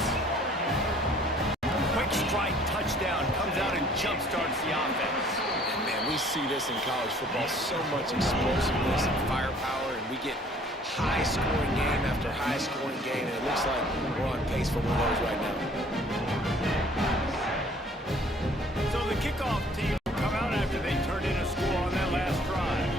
Quick strike touchdown. Comes out and jump-starts the offense. And man, we see this in college football, so much explosiveness and firepower, and we get high-scoring game after high-scoring game, and it looks like we're on pace for one of those right now. So the kickoff team will come out after they turned in a score on that last drive.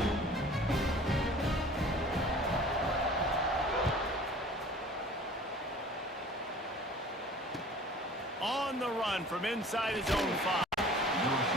On the run from inside his own 5.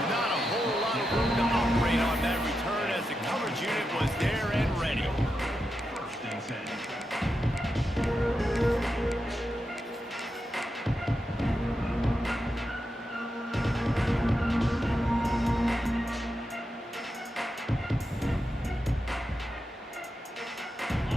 Not a whole lot of room to operate on that return as the coverage unit was there and ready. First and 10.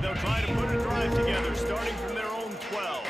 They'll try to put a drive together, starting from their own 12.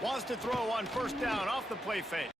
Wants to throw on first down off the play fake.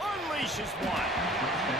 Unleashes one.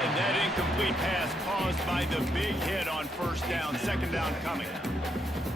And that incomplete pass caused by the big hit on first down, second down coming.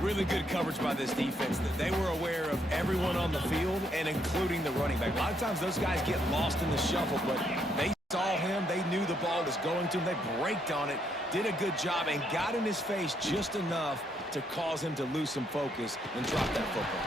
Really good coverage by this defense. That they were aware of everyone on the field and including the running back. A lot of times those guys get lost in the shuffle, but they saw him. They knew the ball was going to him. They braked on it, did a good job, and got in his face just enough to cause him to lose some focus and drop that football.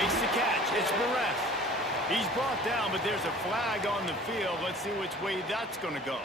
Makes the catch. It's Perez. He's brought down, but there's a flag on the field. Let's see which way that's going to go.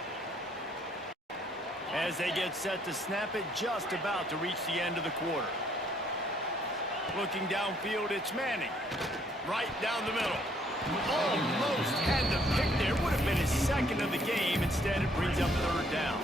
As they get set to snap it, just about to reach the end of the quarter. Looking downfield, it's Manning. Right down the middle. Almost had the pick there. Would have been his second of the game. Instead, it brings up third down.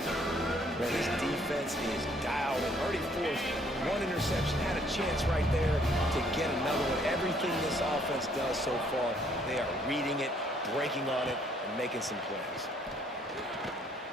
Man, this defense is dialed and already forced one interception. Had a chance right there to get another one. Everything this offense does so far, they are reading it, breaking on it, and making some plays.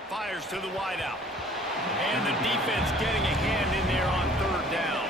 Fires to the wideout. And the defense getting a hand in there on third down.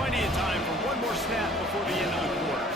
Plenty of time for one more snap before the end of the quarter.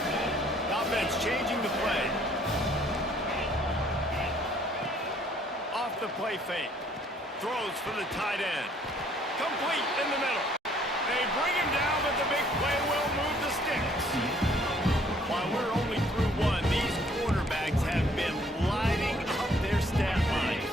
The offense changing the play. Off the play fake. Throws for the tight end. Complete in the middle. They bring him down, but the big play will move the sticks. While we're only through one, these quarterbacks have been lighting up their stat line.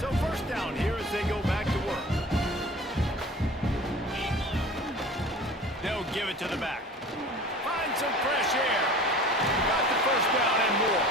So first down here as they go back to work. They'll give it to the back. Find some fresh air. Got the first down and more.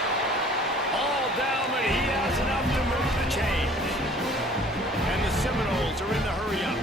All down, but he has enough to move the chains. And the Seminoles are in the hurry-up.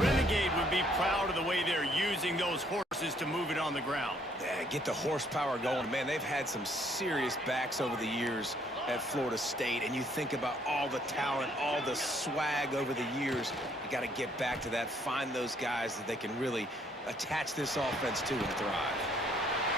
Renegade would be proud of the way they're using those horses to move it on the ground. Yeah, get the horsepower going. Man, they've had some serious backs over the years at Florida State, and you think about all the talent, all the swag over the years. You got to get back to that, find those guys that they can really attach this offense to and thrive.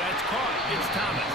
That's caught. It's Thomas.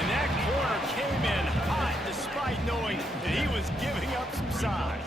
And that corner came in hot despite knowing that he was giving up some size.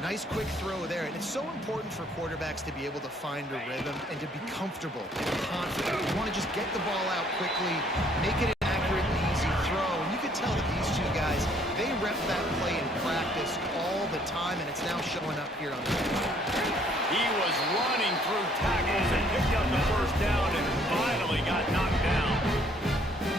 Nice quick throw there, and it's so important for quarterbacks to be able to find a rhythm and to be comfortable and confident. You want to just get the ball out quickly, make it an accurate and easy throw. And you can tell that these two guys, they rep that play in practice all the time, and it's now showing up here on the field. He was running through tackles and picked up the first down and finally got knocked down.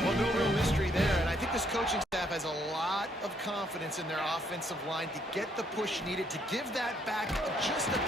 Well, no real mystery there, and I think this coaching staff has a lot of confidence in their offensive line to get the push needed to give that back just a...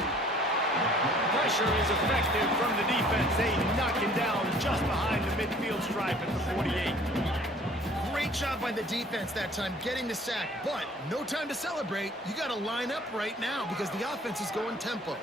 Pressure is effective from the defense. They knock him down just behind the midfield stripe at the 48. Great job by the defense that time getting the sack, but no time to celebrate. You got to line up right now because the offense is going tempo.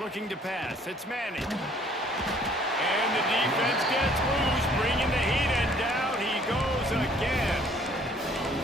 Looking to pass. It's Manning. And the defense gets loose, bringing the heat, and down he goes again.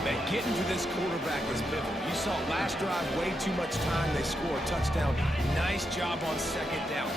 Man, getting to this quarterback is pivotal. You saw last drive, way too much time. They score a touchdown. Nice job on second down.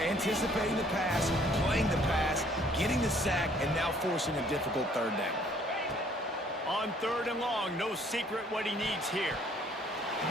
Anticipating the pass, playing the pass, getting the sack, and now forcing a difficult third down. On third and long, no secret what he needs here.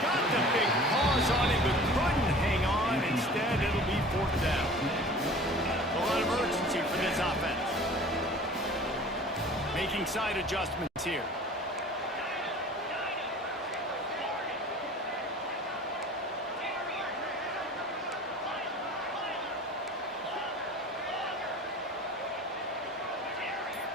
Got the big pause on him, but couldn't hang on. Instead, it'll be fourth down. A lot of urgency for this offense. Making side adjustments here.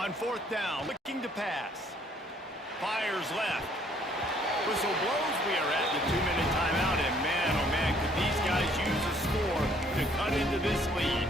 On fourth down, looking to pass. Fires left. Whistle blows. We are at the 2-minute timeout. And man, oh man, could these guys use a score to cut into this lead.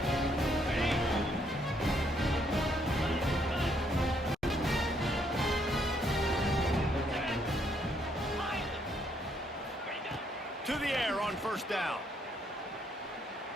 To the air on first down.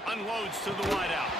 Unloads to the wideout.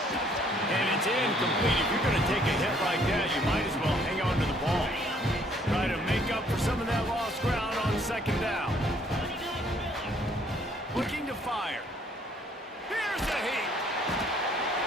And it's incomplete. If you're going to take a hit like that, you might as well hang on to the ball. Try to make up for some of that lost ground on second down. Looking to fire. Here's the heat.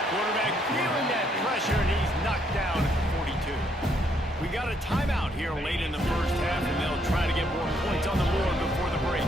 Quarterback feeling that pressure, and he's knocked down at the 42. We got a timeout here late in the first half, and they'll try to get more points on the board before the break.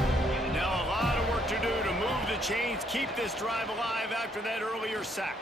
Now a lot of work to do to move the chains, keep this drive alive after that earlier sack.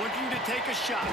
Looking to take a shot.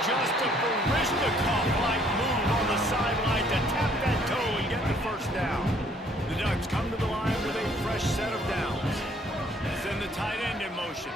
Just a Barishnikov-like move on the sideline to tap that toe and get the first down. The Ducks come to the line with a fresh set of downs. Send the tight end in motion.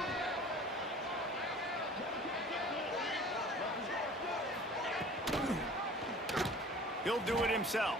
He'll do it himself.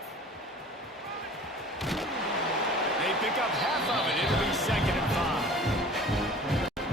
They pick up half of it. It'll be 2nd and 5.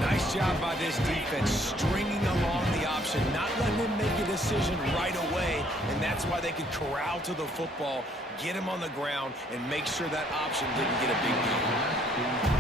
Nice job by this defense, stringing along the option, not letting him make a decision right away, and that's why they could corral to the football, get him on the ground, and make sure that option didn't get a big deal.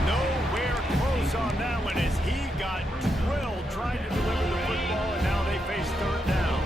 Nowhere close on that one as he got drilled trying to deliver the football, and now they face third down.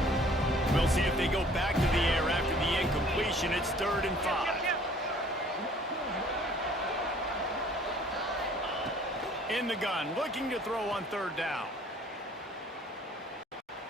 We'll see if they go back to the air after the incompletion. It's 3rd and 5. In the gun, looking to throw on 3rd down.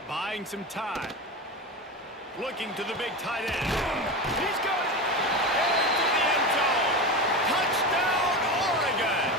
Buying some time. Looking to the big tight end. He's got it! Into the end zone! Touchdown, Oregon!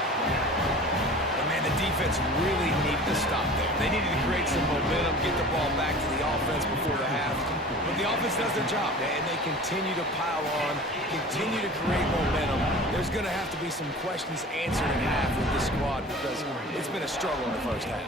And man, the defense really needed to stop there. They needed to create some momentum, get the ball back to the offense before the half. But the offense does their job, and they continue to pile on, continue to create momentum. There's going to have to be some questions answered in half with this squad because it's been a struggle in the first half.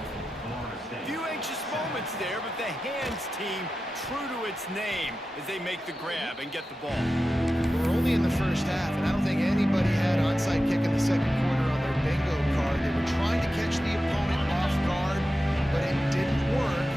Few anxious moments there, but the hands team true to its name as they make the grab and get the ball. We're only in the first half, and I don't think anybody had onside kick in the second quarter on their bingo card. They were trying to catch the opponent off guard, but it didn't work.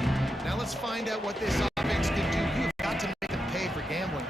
Now let's find out what this offense can do. You've got to make them pay for gambling.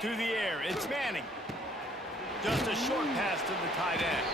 To the air, it's Manning. Just a short pass to the tight end.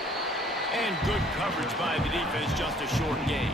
And good coverage by the defense, just a short gain.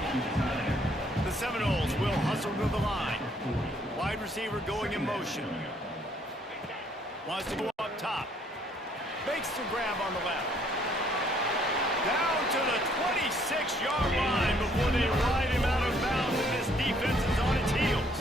The Seminoles will hustle to the line. Wide receiver going in motion. Wants to go up top. Makes the grab on the left. Down to the 26-yard line before they ride him out of bounds, and this defense is on its heels.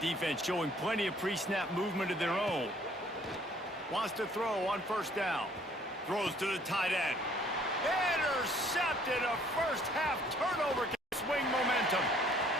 Defense showing plenty of pre-snap movement of their own. Wants to throw on first down. Throws to the tight end. Intercepted, a first half turnover can swing momentum.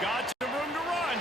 Got some room to run.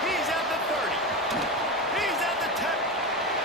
He's at the 30. He's at the 10.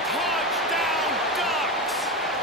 Touchdown Ducks!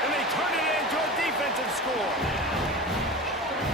And they turn it into a defensive score.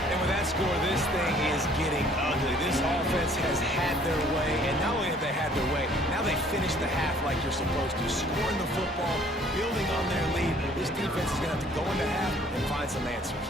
And with that score, this thing is getting ugly. This offense has had their way, and not only have they had their way, now they finish the half like you're supposed to, scoring the football, building on their lead. This defense is going to have to go into half and find some answers.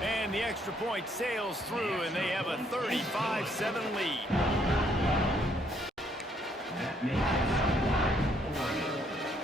And the extra point sails through, and they have a 35-7 lead.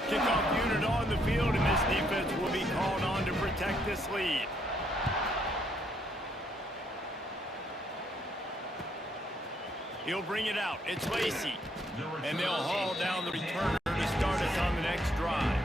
Kickoff unit on the field, and this defense will be called on to protect this lead. He'll bring it out. It's Lacey. And they'll haul down the returner to start us on the next drive.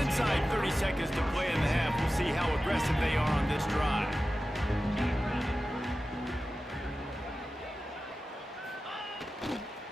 Inside 30 seconds to play in the half. We'll see how aggressive they are on this drive.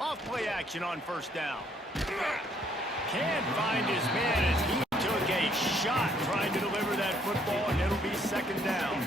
Off play action on first down. Can't find his man as he took a shot trying to deliver that football, and it'll be second down.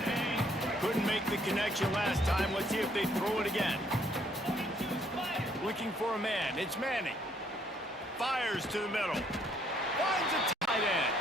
Couldn't make the connection last time. Let's see if they throw it again. Looking for a man. It's Manning. Fires to the middle. Finds a tight end.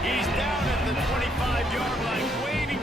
He's down at the 25-yard line, waiting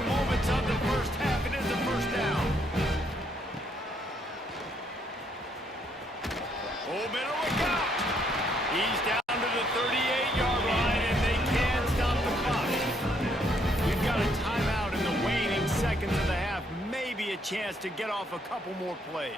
chance to get off a couple more plays.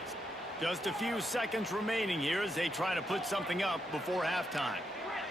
Just a few seconds remaining here as they try to put something up before halftime.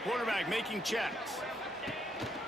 Quarterback making checks.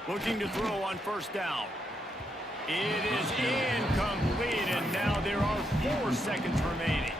Looking to throw on first down. It is incomplete, and now there are 4 seconds remaining.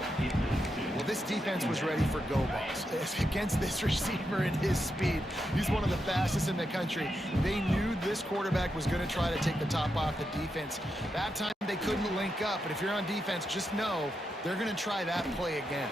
Well, this defense was ready for go balls. Against this receiver and his speed, he's one of the fastest in the country. They knew this quarterback was going to try to take the top off the defense. That time they couldn't link up, but if you're on defense, just know they're going to try that play again.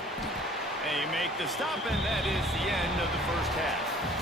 They make the stop, and that is the end of the first half.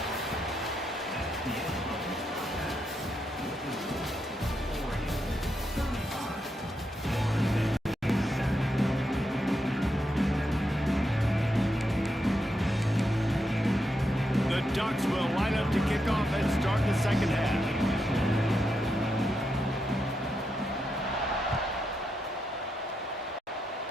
The Ducks will line up to kick off and start the second half.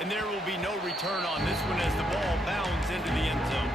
And there will be no return on this one as the ball bounds into the end zone.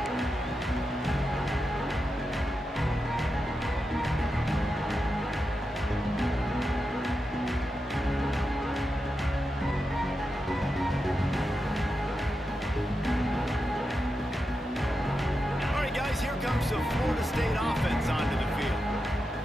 All right, guys, here comes the Florida State offense onto the field.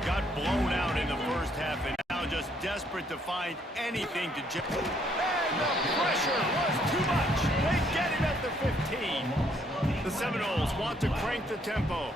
Got blown out in the first half and now just desperate to find anything to jump. And the pressure was too much. They get him at the 15. The Seminoles want to crank the tempo.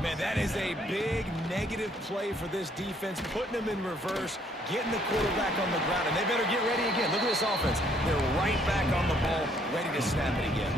Man, that is a big negative play for this defense, putting them in reverse, getting the quarterback on the ground, and they better get ready again. Look at this offense. They're right back on the ball, ready to snap it again.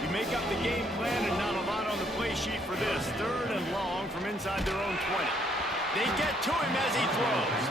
You make up the game plan and not a lot on the play sheet for this. 3rd and long from inside their own 20. They get to him as he throws.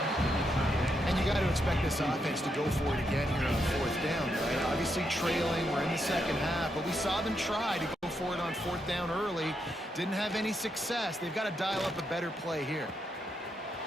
And you got to expect this offense to go for it again here on 4th down, right? Obviously trailing, we're in the second half, but we saw them try to go for it on 4th down early. Didn't have any success. They've got to dial up a better play here.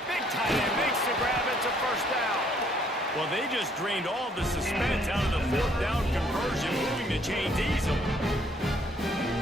Big tight end makes the grab. It's a first down. Well, they just drained all the suspense out of the 4th down conversion, moving the chains easily.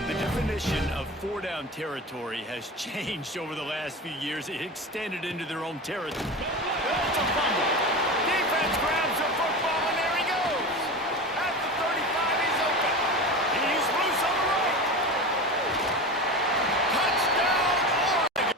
The definition of 4-down territory has changed over the last few years. It extended into their own territory. That's a fumble. Defense grabs the football, and there he goes. At the 35, he's open. He's loose on the right. Touchdown, Oregon.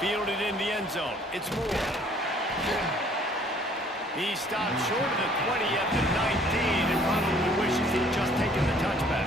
Fielded in the end zone. It's Moore. He stopped short of the 20 at the 19 and probably wishes he'd just taken the touchback.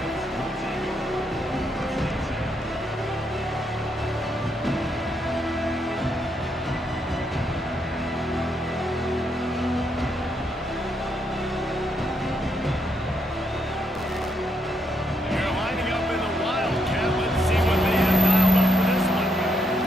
They're lining up in the Wildcat. Let's see what they have dialed up for this one.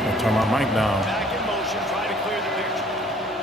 I'll turn my mic down. Back in motion, trying to clear the picture.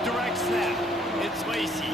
Direct snap. It's Lacey.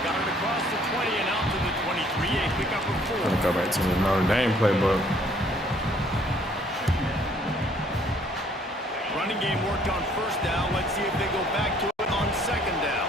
Got it across the 20 and out to the 23. A pickup of 4. Gonna go back to the Notre Dame playbook. Running game worked on first down. Let's see if they go back to it on second down.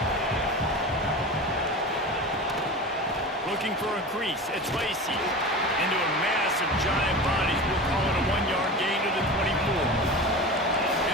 Looking for a crease. It's Lacey. Into a mass of giant bodies. We'll call it a 1-yard gain to the 24.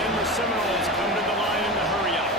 And the Seminoles come to the line in the hurry up.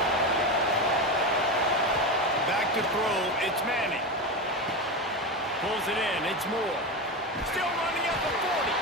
Back to throw. It's Manning. Pulls it in. It's Moore. Still running at the 40.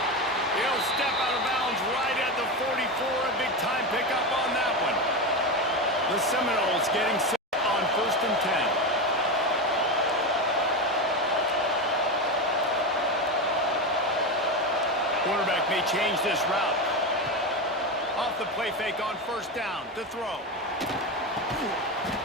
He'll step out of bounds right at the 44. A big-time pickup on that one. The Seminoles getting set on 1st and 10. Quarterback may change this route. Off the play fake on first down. To throw.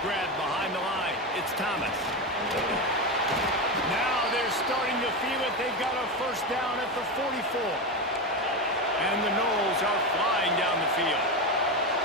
Grab behind the line. It's Thomas. Now they're starting to feel it. They've got a first down at the 44. And the Noles are flying down the field.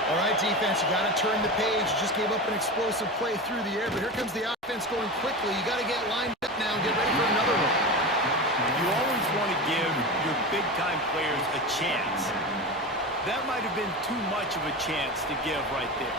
All right, defense, you got to turn the page. You just gave up an explosive play through the air, but here comes the offense going quickly. You got to get lined up now and get ready for another one. You always want to give your big-time players a chance. That might have been too much of a chance to give right there.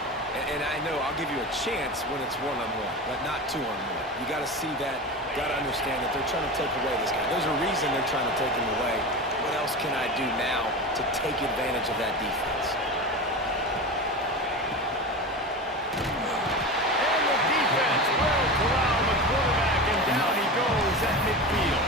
And I know I'll give you a chance when it's one-on-one, but not two-on-one. You got to see that, got to understand that they're trying to take away this guy. There's a reason they're trying to take him away. What else can I do now to take advantage of that defense? And the defense will corral the quarterback, and down he goes at midfield.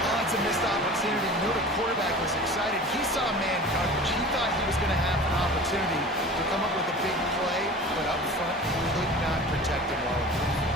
Oh, it's a missed opportunity. You know the quarterback was excited. He saw man coverage. He thought he was going to have an opportunity to come up with a big play, but up front, he could not protect him well enough.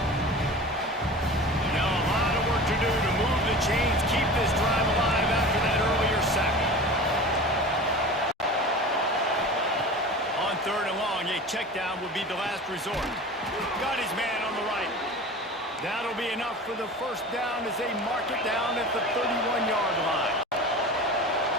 Now a lot of work to do to move the chains, keep this drive alive after that earlier sack. On 3rd and long, a check down will be the last resort. Got his man on the right. That'll be enough for the first down as they mark it down at the 31-yard line.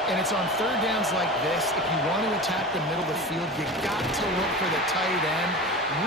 And it's on third downs like this. If you want to attack the middle of the field, you got to look for the tight end.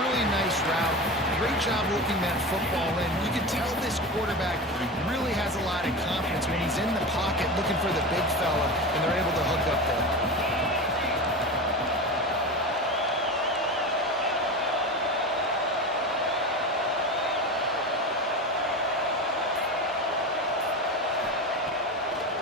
Really nice route. Great job looking that football in. You can tell this quarterback really has a lot of confidence when he's in the pocket looking for the big fella, and they're able to hook up there.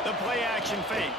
The play action fake.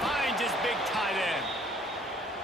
Finds his big tight end.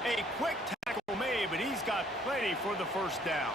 A quick tackle made, but he's got plenty for the first down.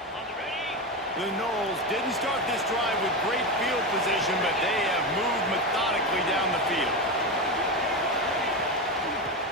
The Noles didn't start this drive with great field position, but they have moved methodically down the field.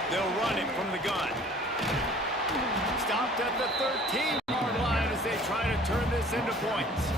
They'll run it from the gun. Stopped at the 13-yard line as they try to turn this into points.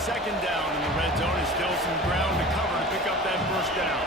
Second down in the red zone is still some ground to cover to pick up that first down.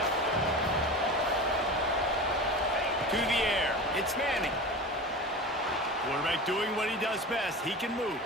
To the air, it's Manning. Quarterback doing what he does best. He can move.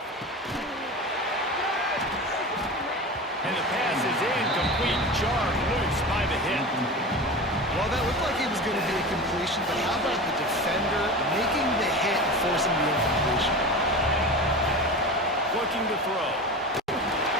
And the pass is incomplete, jarred loose by the hit. Well, that looked like it was going to be a completion, but how about the defender making the hit and forcing the incompletion? Looking to throw.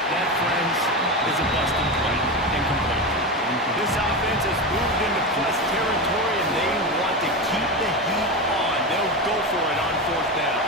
That, friends, is a busted play. Incomplete. This offense has moved into plus territory, and they want to keep the heat on. They'll go for it on 4th down.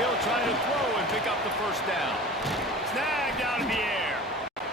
He'll try to throw and pick up the first down. Snagged out of the air.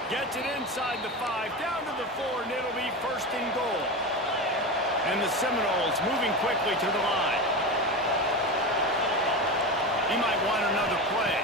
Gets it inside the 5, down to the 4, and it'll be 1st and goal. And the Seminoles moving quickly to the line. He might want another play.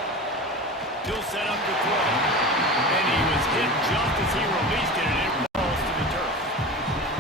He'll set up the throw. And he was hit just as he released it, and it falls to the turf.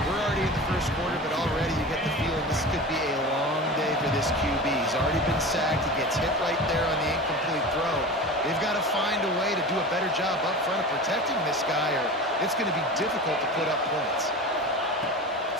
We're already in the first quarter, but already you get the feeling this could be a long day for this QB. He's already been sacked. He gets hit right there on the incomplete throw. They've got to find a way to do a better job up front of protecting this guy, or it's going to be difficult to put up points.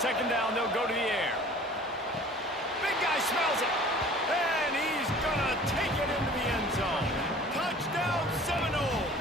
Second down, they'll go to the air. Big guy smells it. And he's going to take it into the end zone. Touchdown, Seminoles.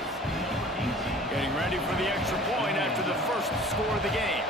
Getting ready for the extra point after the first score of the game.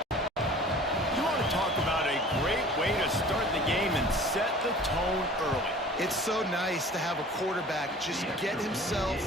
You want to talk about a great way to start the game and set the tone early. It's so nice to have a quarterback just get himself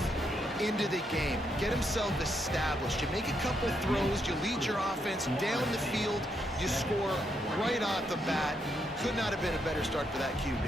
into the game, get himself established. You make a couple throws, you lead your offense down the field, you score right off the bat. Could not have been a better start for that QB.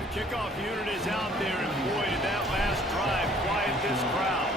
The kickoff unit is out there, and boy, did that last drive quiet this crowd.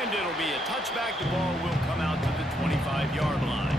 And it'll be a touchback. The ball will come out to the 25-yard line.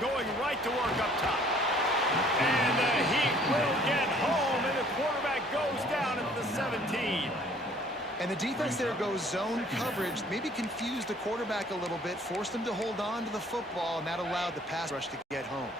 Going right to work up top. And the Heat will get home, and the quarterback goes down at the 17. And the defense there goes zone coverage, maybe confused the quarterback a little bit, forced him to hold on to the football, and that allowed the pass rush to get home.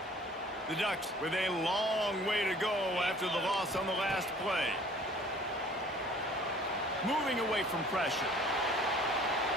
The Ducks with a long way to go after the loss on the last play. Moving away from pressure.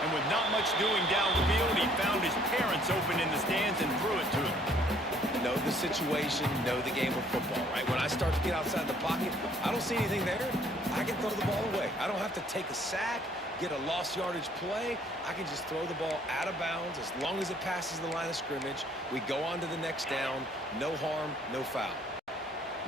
And with not much doing downfield, he found his parents open in the stands and threw it to him. Know the situation, know the game of football, right? When I start to get outside the pocket, I don't see anything there. I can throw the ball away. I don't have to take a sack, get a lost yardage play. I can just throw the ball out of bounds as long as it passes the line of scrimmage. We go on to the next down. No harm, no foul.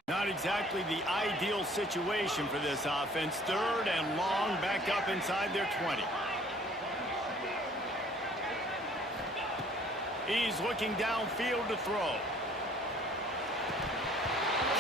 Not exactly the ideal situation for this offense. Third and long, back up inside their 20. He's looking downfield to throw.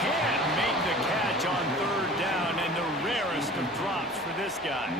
Can't make the catch on third down, and the rarest of drops for this guy.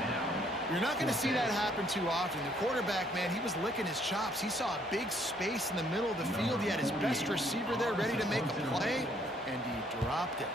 You're not going to see that happen too often. The quarterback, man, he was licking his chops. He saw a big space in the middle of the field. He had his best receiver there ready to make a play, and he dropped it.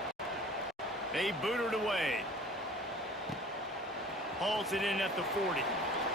They booted away. Hauls it in at the 40.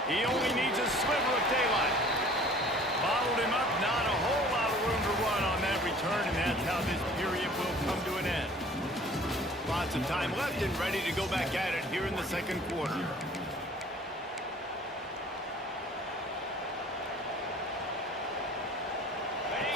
He only needs a sliver of daylight. Bottled him up, not a whole lot of room to run on that return, and that's how this period will come to an end. Lots of time left and ready to go back at it here in the second quarter.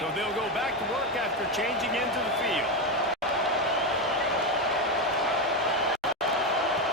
So they'll go back to work after changing into the field.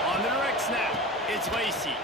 On the direct snap, it's Lacey.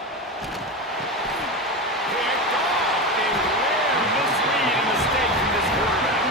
Picked off. A rare misread and mistake from this quarterback.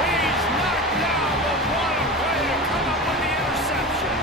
He's knocked down, but what a play to come up with the interception.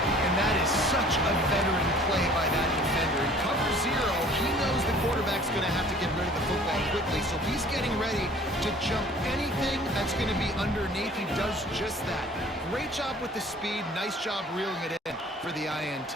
And that is such a veteran play by that defender. In cover zero, he knows the quarterback's going to have to get rid of the football quickly, so he's getting ready to jump anything that's going to be underneath. He does just that. Great job with the speed. Nice job reeling it in for the INT.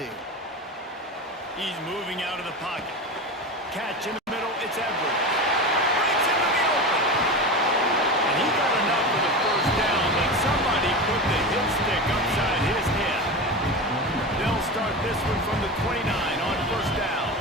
He's moving out of the pocket. Catch in the middle, it's Edwards. Breaks into the open. And he got enough for the first down, but somebody put the hit stick upside his head. They'll start this one from the 29 on first down.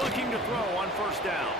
Looking to throw on first down.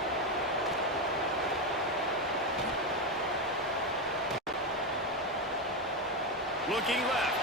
Looking left.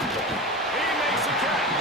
He makes a catch.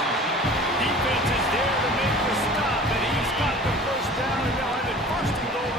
Defense is there to make the stop, and he's got the first down, and they'll have it first and goal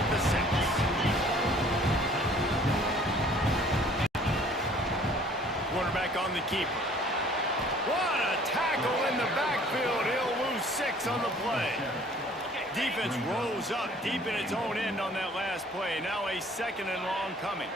keeper. What a tackle in the backfield. He'll lose 6 on the play. Defense rose up deep in its own end on that last play. Now a 2nd and long coming.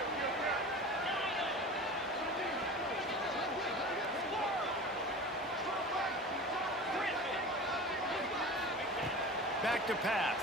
Back to pass.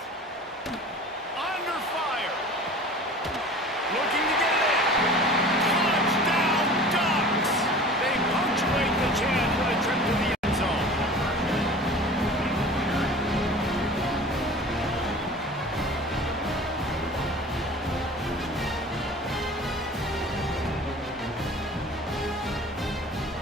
Under fire. Looking to get it. Touchdown Ducks. They punctuate the chance with a trip to the end zone.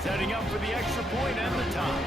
Setting up for the extra point and the tie.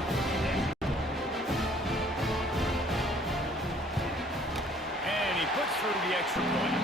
Puts through the extra point.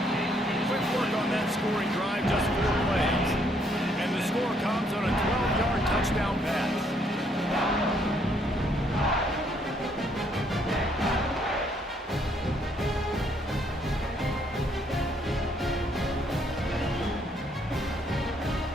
Quick work on that scoring drive, just 4 plays. And the score comes on a 12-yard touchdown pass.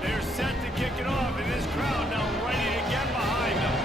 They're set to kick it off, and this crowd now ready to get behind them.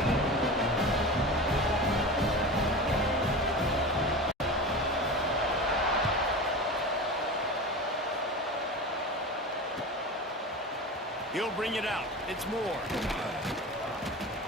He'll bring it out. It's more.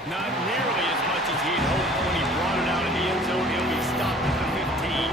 Not nearly as much as he'd hoped when he brought it out in the end zone. He'll be stopped at the 15.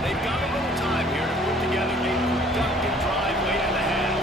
They've got a little time here to put together a productive drive late in the half.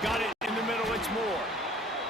Got it in the middle. It's more.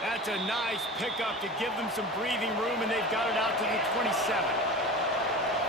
That's a nice pickup to give them some breathing room, and they've got it out to the 27.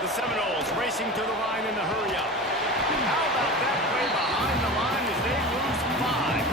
The Seminoles racing to the line in the hurry-up. How about that play behind the line as they lose 5?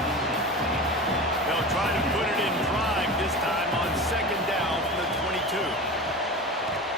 They'll try to put it in drive this time on 2nd down from the 22.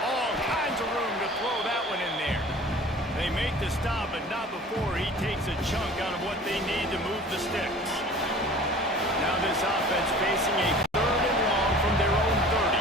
All kinds of room to throw that one in there. They make the stop, but not before he takes a chunk out of what they need to move the sticks. Now this offense facing a 3rd and long from their own 30.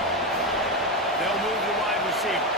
They'll move the wide receiver.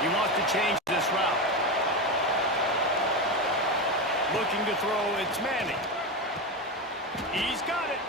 He wants to change this route. Looking to throw, it's Manning. He's got it.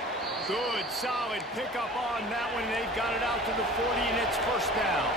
Good, solid pickup on that one. They've got it out to the 40, and it's 1st down.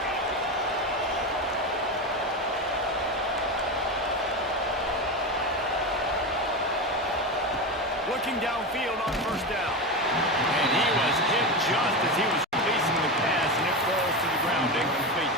Looking downfield on 1st down. And he was hit just as he was releasing the pass, and it falls to the ground incomplete.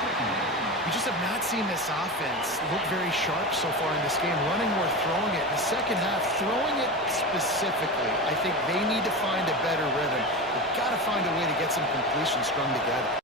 We just have not seen this offense look very sharp so far in this game, running more, throwing it. In the second half, throwing it specifically, I think they need to find a better rhythm. They've got to find a way to get some completions strung together.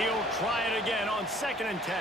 He'll try it again on 2nd and 10.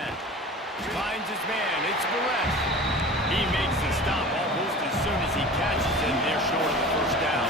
Finds his man. It's Barrett. He makes the stop almost as soon as he catches it. They're short of the 1st down.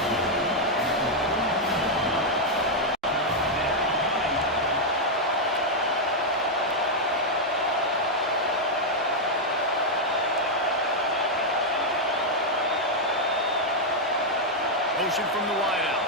Motion from the wideout.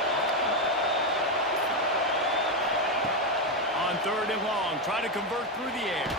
On 3rd and long, try to convert through the air.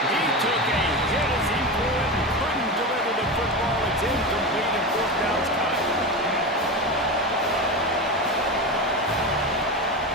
He took a hit as he threw it and couldn't deliver the football. It's incomplete and 4th down's cut.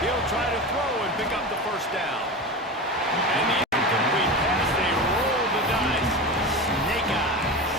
He'll try to throw and pick up the 1st down. And the incomplete pass, they roll the dice. Snake eyes.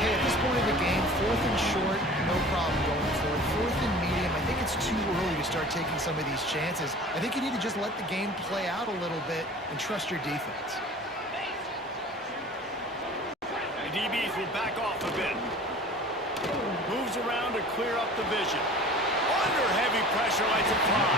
Hey, at this point in the game, 4th and short, no problem going for it. 4th and medium, I think it's too early to start taking some of these chances. I think you need to just let the game play out a little bit and trust your defense. The DBs will back off a bit. Moves around to clear up the vision. Under heavy pressure, lets it fly.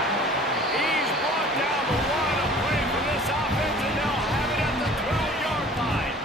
He's brought down the line of play for this offense, and they'll have it at the 12-yard line.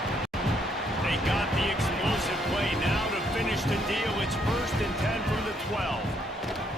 They got the explosive play now to finish the deal. It's 1st and 10 from the 12.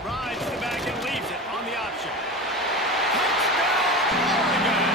Rides the back and leaves it on the option. Touchdown, Oregon!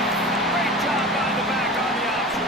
Great job by the back on the option.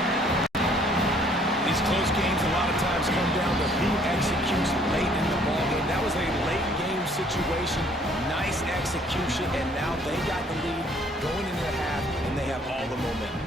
These close games a lot of times come down to who executes late in the ballgame. That was a late game situation, nice execution, and now they got the lead going into the half, and they have all the momentum.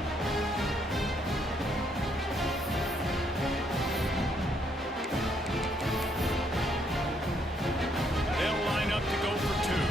They'll line up to go for two.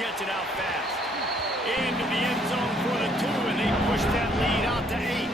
Gets it out fast. Into the end zone for the two, and they push that lead out to 8.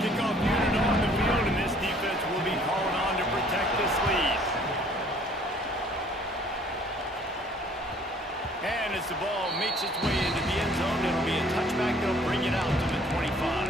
Kickoff unit on the field, and this defense will be calling on to protect this lead. And as the ball makes its way into the end zone, it'll be a touchback. They'll bring it out to the 25.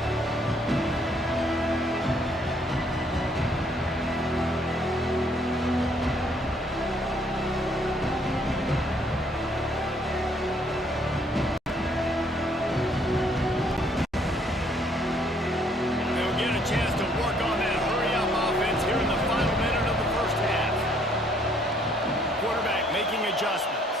Adjustments.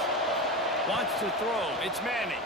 Wants to throw. It's Manning.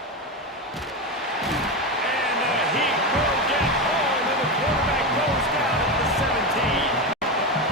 And he will get home, and the quarterback goes down at the 17.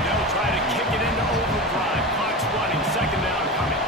They'll try to kick it into overdrive. Clock's running. Second down coming.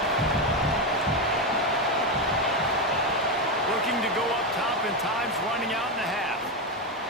Looking to go up top, and time's running out in the half.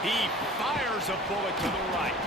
He fires a bullet to the right.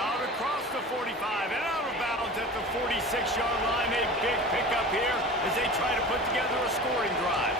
Out across the 45 and out of bounds at the 46-yard line. A big pickup here as they try to put together a scoring drive.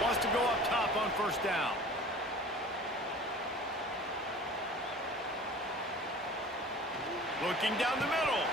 Wants to go up top on first down. Looking down the middle.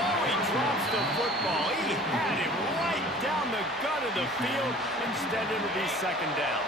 Oh, he drops the football. He had it right down the gut of the field. Instead, it'll be second down.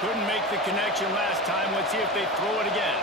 Couldn't make the connection last time. Let's see if they throw it again.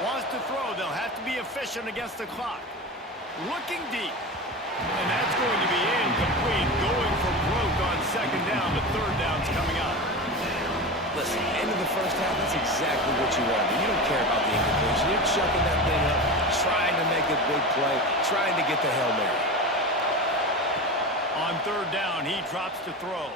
Wants to throw. They'll have to be efficient against the clock. Looking deep. And that's going to be incomplete. Going for broke on second down. The third down's coming up. Listen, end of the first half, that's exactly what you want to do. You don't care about the incompletion. You're chucking that thing up, trying to make a big play, trying to get the Hail Mary. On third down, he drops to throw.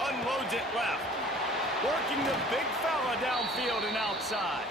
Unloads it left. Working the big fella downfield and outside.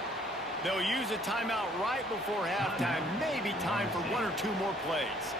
They'll use a timeout right before halftime. Maybe time for one or two more plays.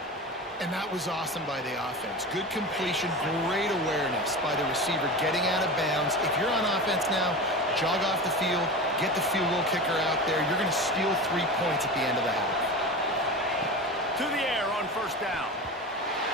And that was awesome by the offense. Good completion, great awareness by the receiver getting out of bounds. If you're on offense now, jog off the field, get the field goal kicker out there. You're going to steal 3 points at the end of the half. To the air on first down.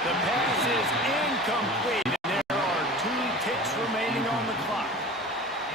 The pass is incomplete, and there are 2 ticks remaining on the clock.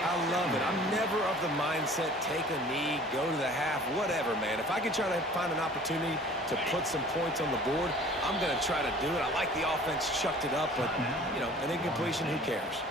I love it. I'm never of the mindset, take a knee, go to the half, whatever, man. If I can try to find an opportunity to put some points on the board, I'm going to try to do it. I like the offense chucked it up, but, you know, an incompletion, who cares?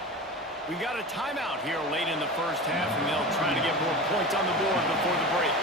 We got a timeout here late in the first half, and they'll try to get more points on the board before the break.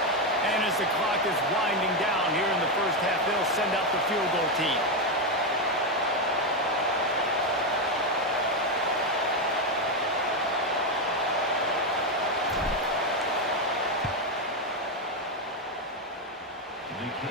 And as the clock is winding down here in the first half, they'll send out the field goal team.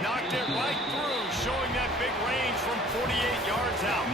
Knocked it right through, showing that big range from 48 yards out.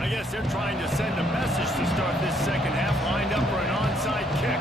I guess they're trying to send a message to start this second half, lined up for an onside kick.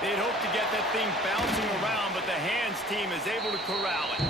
They'd hope to get that thing bouncing around, but the hands team is able to corral it.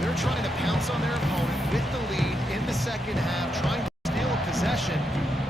They're trying to pounce on their opponent with the lead in the second half, trying to steal a possession,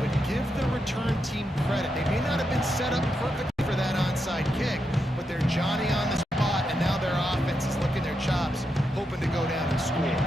but give the return team credit. They may not have been set up perfectly for that onside kick, but they're Johnny on the spot, and now their offense is licking their chops, hoping to go down and score.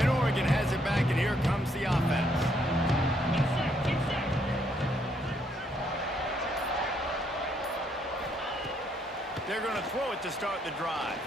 And Oregon has it back, and here comes the offense. They're going to throw it to start the drive.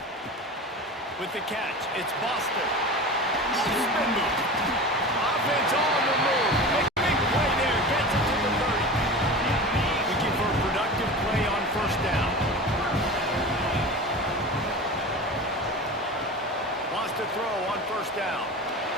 With the catch, it's Boston. Spin move. Offense on the move. A big play there. Gets it to the 30. Looking for to throw on first down.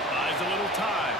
Buys a little time.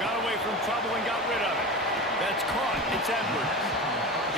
Got away from trouble and got rid of it. That's caught. It's Edwards.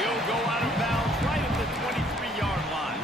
He'll go out of bounds right at the 23-yard line.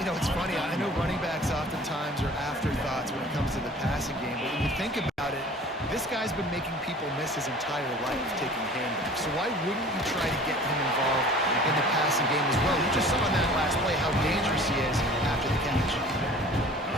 You know, it's funny. I know running backs oftentimes are afterthoughts when it comes to the passing game, but when you think about it, this guy's been making people miss his entire life taking handoffs. So why wouldn't you try to get him involved in the passing game as well? You just saw in that last play how dangerous he is after the catch.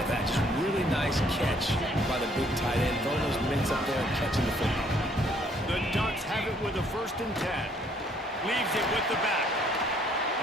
That just really nice catch by the big tight end. Throwing those mitts up there and catching the football. The Ducks have it with a 1st and 10. Leaves it with the back.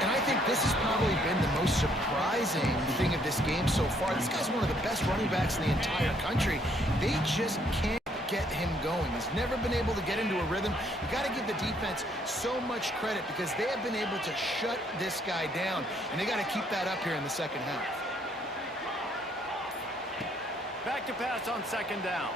And I think this has probably been the most surprising thing of this game so far. This guy's one of the best running backs in the entire country. They just can't get him going. He's never been able to get into a rhythm. You got to give the defense so much credit because they have been able to shut this guy down, and they got to keep that up here in the second half. Back to pass on 2nd down.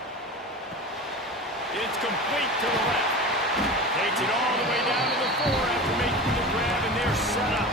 It's complete to the left. Takes it all the way down to the 4 after making the grab, and they're set up.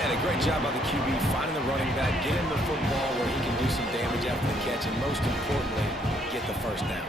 And a great job by the QB finding the running back, get him the football where he can do some damage after the catch, and most importantly, get the first down.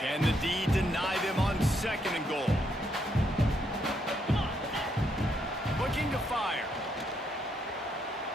Can the D deny them on 2nd and goal? Looking to fire.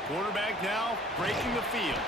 Quarterback now breaking the field.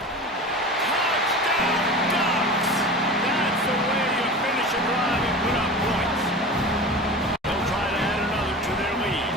Touchdown Ducks! That's the way you finish a drive and put up points. They'll try to add another to their lead.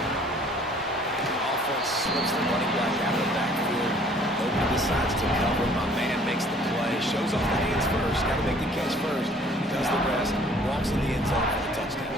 The offense slips the running back out of the backfield. Nobody decides to cover. My man makes the play. Shows off the hands first. Got to make the catch first. Does the rest. Walks in the end zone for the touchdown.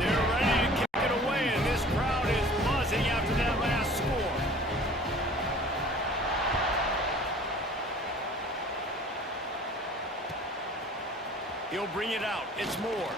They're ready to kick it away, and this crowd is buzzing after that last score. He'll bring it out. It's Moore.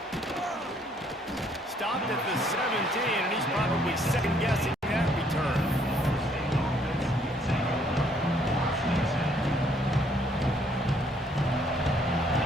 Stopped at the 17, and he's probably second-guessing that return.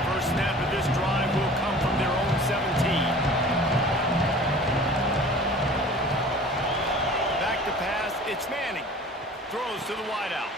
First snap of this drive will come from their own 17. Back to pass. It's Manning. Throws to the wideout.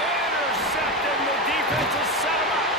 Intercepted. The defense has set him up.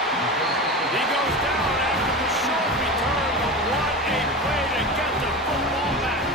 He goes down after the short return, but what a play to get the football back.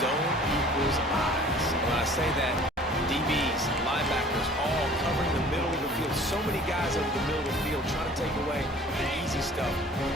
Zone equals eyes. When I say that, DBs, linebackers, all covering the middle of the field. So many guys over the middle of the field trying to take away the easy stuff.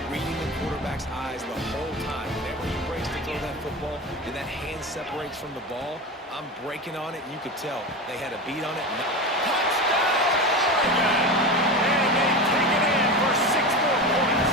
Reading the quarterback's eyes the whole time. Whenever he breaks to throw that football and that hand separates from the ball, I'm breaking on it, and you could tell they had a beat on it. Touchdown, Oregon! And they take it in for 6 more points.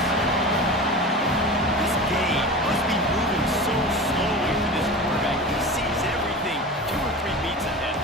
This game must be moving so slowly for this quarterback. He sees everything 2 or 3 beats ahead.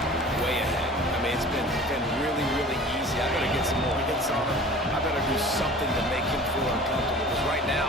Way ahead. I mean, it's been really, really easy. I better get some more hits on him. I better do something to make him feel uncomfortable. Because right now,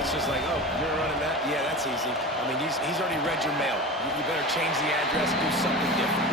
it's just like, oh, you're running that? Yeah, that's easy. I mean, he's already read your mail. You better change the address and do something different.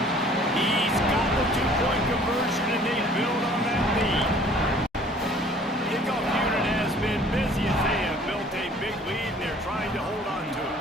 He's got the 2-point conversion, and they build on that lead. Kickoff unit has been busy as they have built a big lead, and they're trying to hold on to it.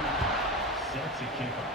Set to kick off.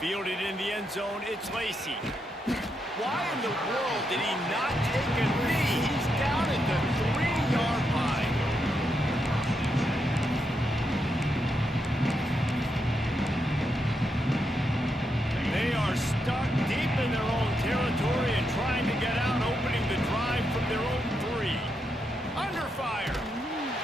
Fielded in the end zone, it's Lacy. Why in the world did he not take a knee? He's down at the 3-yard line. They are stuck deep in their own territory and trying to get out, opening the drive from their own 3. Under fire.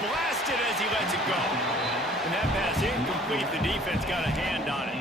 Blasted as he lets it go. And that pass incomplete. The defense got a hand on it.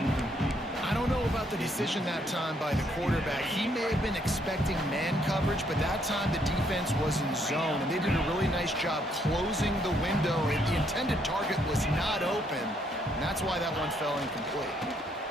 I don't know about the decision that time by the quarterback. He may have been expecting man coverage, but that time the defense was in zone, and they did a really nice job closing the window, and the intended target was not open, and that's why that one fell incomplete.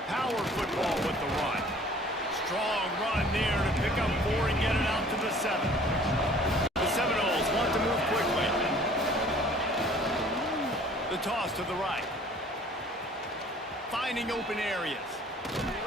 Power football with the run. Strong run there to pick up 4 and get it out to the 7. The Seminoles want to move quickly. The toss to the right. finding open areas.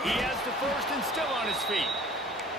He has the first and still on his feet.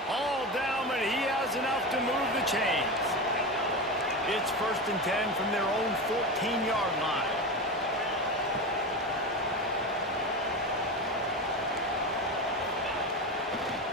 All down, but he has enough to move the chains. It's 1st and 10 from their own 14-yard line.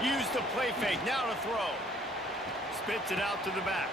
Use the play fake, now to throw. Spits it out to the back.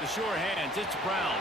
The sure hands, it's Brown.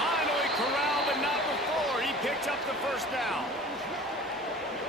Finally corralled, but not before. He picks up the first down.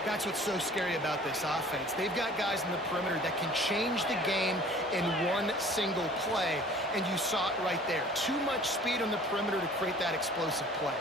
That's what's so scary about this offense. They've got guys in the perimeter that can change the game in one single play, and you saw it right there. Too much speed on the perimeter to create that explosive play.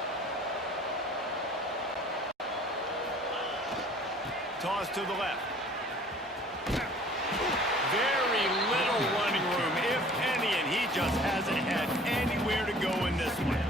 Toss to the left. Very little running room, if any, and he just hasn't had anywhere to go in this one.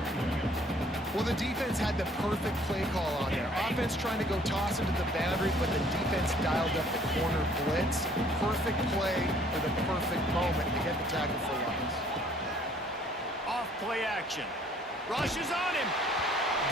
Well, the defense had the perfect play call on there. Offense trying to go toss into the boundary, but the defense dialed up the corner blitz. Perfect play for the perfect moment to get the tackle for loss. Off play action. Rushes on him.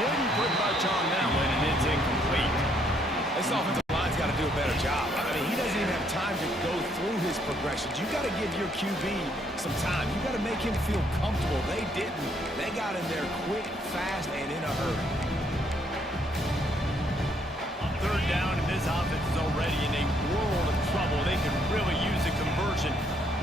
Didn't put much on that one, and it's incomplete. This offensive line's got to do a better job. I mean, he doesn't even have time to go through his progressions. You got to give your QB some time. You got to make him feel comfortable. They didn't. They got in there quick, fast, and in a hurry. On 3rd down, and this offense is already in a world of trouble. They could really use a conversion,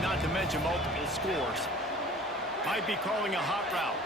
not to mention multiple scores. Might be calling a hot route.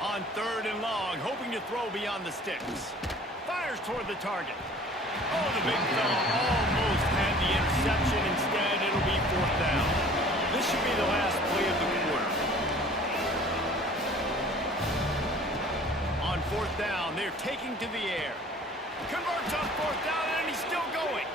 On 3rd and long, hoping to throw beyond the sticks. Fires toward the target. Oh, the big fella almost had the interception. Instead, it'll be 4th down. This should be the last play of the quarter. On 4th down, they're taking to the air. Converts on 4th down, and he's still going.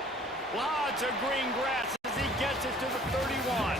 Lots of green grass as he gets it to the 31.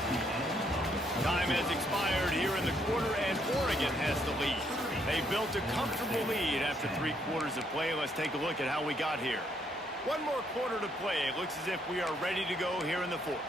Time has expired here in the quarter, and Oregon has the lead. They built a comfortable lead after 3 quarters of play. Let's take a look at how we got here. One more quarter to play. It looks as if we are ready to go here in the 4th.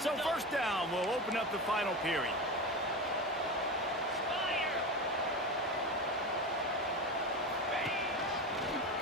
So 1st down will open up the final period.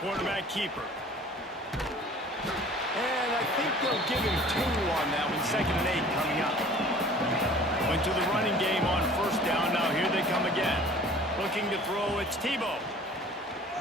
Quarterback keeper. And I think they'll give him 2 on that one. 2nd and 8 coming up. Went to the running game on 1st down. Now here they come again. Looking to throw, it's Tebow.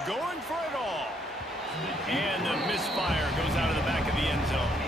Going for it all. And the misfire goes out of the back of the end zone.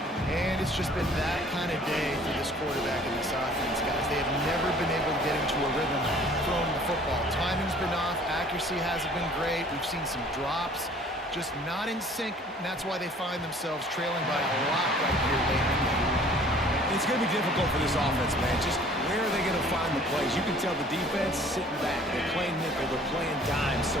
And it's just been that kind of day for this quarterback and this offense, guys. They have never been able to get into a rhythm throwing the football. Timing's been off. Accuracy hasn't been great. We've seen some drops. Just not in sync, and that's why they find themselves trailing by a lot right here late in the game. It's going to be difficult for this offense, man. Just where are they going to find the plays? You can tell the defense sitting back. They're playing nickel. They're playing dime. So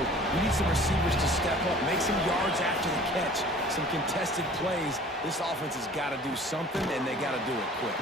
you need some receivers to step up, make some yards after the catch, some contested plays. This offense has got to do something, and they got to do it quick.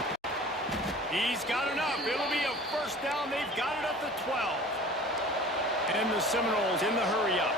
He's got enough. It'll be a 1st down. They've got it up to 12. And the Seminoles in the hurry up.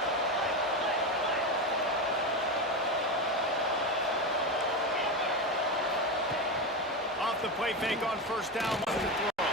The play fake on 1st down, wants to throw.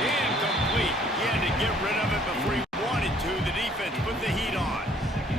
Incomplete. He had to get rid of it before he wanted to. The defense put the heat on.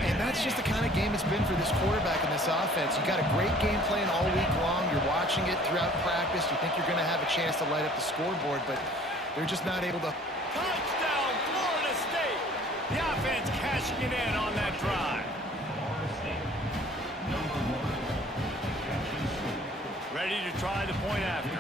And that's just the kind of game it's been for this quarterback and this offense. You got a great game plan all week long. You're watching it throughout practice. You think you're going to have a chance to light up the scoreboard, but they're just not able to. Touchdown, Florida State. The offense cashing it in on that drive. Ready to try the point after.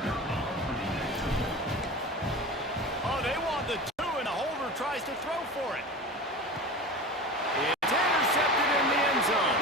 Oh, they want the 2, and the holder tries to throw for it. It's intercepted in the end zone.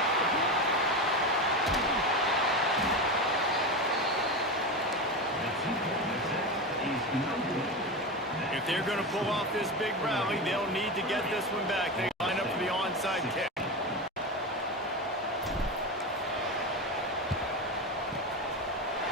If they're going to pull off this big rally, they'll need to get this one back. They line up for the onside kick.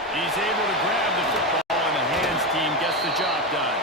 He's able to grab the football, and the hands team gets the job done.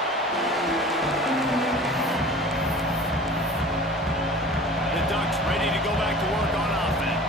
The Ducks ready to go back to work on offense.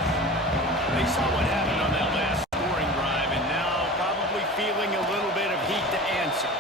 They saw what happened on that last scoring drive, and now probably feeling a little bit of heat to answer.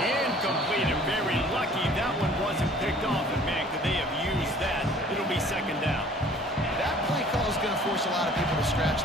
Incomplete, and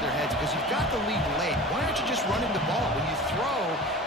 their heads because you've got the lead late. Why aren't you just running the ball? When you throw,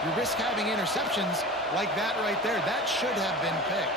you risk having interceptions like that right there. That should have been picked.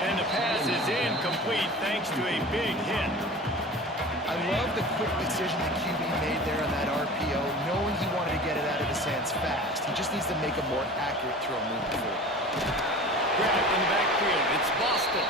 And the pass is incomplete thanks to a big hit. I love the quick decision the QB made there on that RPO, knowing he wanted to get it out of his hands fast. He just needs to make a more accurate throw moving forward. Grab it in the backfield. It's Boston.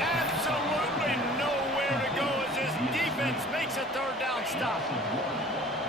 Absolutely nowhere to go as his defense makes a third down stop.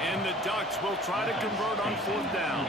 And the Ducks will try to convert on fourth down.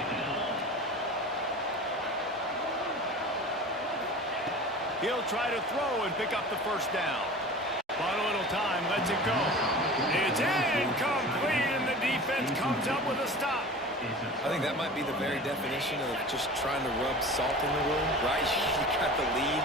He'll try to throw and pick up the first down. Final little time, lets it go. It's incomplete, and the defense comes up with a stop. I think that might be the very definition of just trying to rub salt in the wound, right? You got the lead,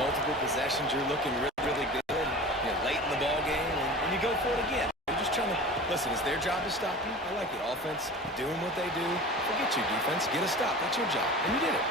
multiple possessions, you're looking really, really good, late in the ball game, and you go for it again. You're just trying to, listen, it's their job to stop you. I like it. Offense, doing what they do. Forget you, defense. Get a stop. That's your job. And you did it.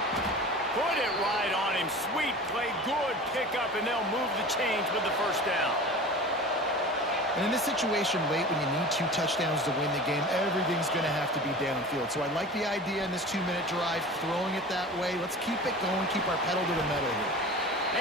Put it right on him. Sweet play. Good pickup, and they'll move the chains with the first down. And in this situation late when you need 2 touchdowns to win the game, everything's going to have to be downfield. So I like the idea in this 2-minute drive, throwing it that way. Let's keep it going, keep our pedal to the metal here.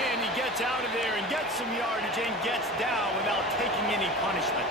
And he gets out of there and gets some yardage and gets down without taking any punishment.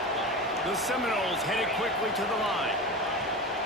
The Seminoles headed quickly to the line.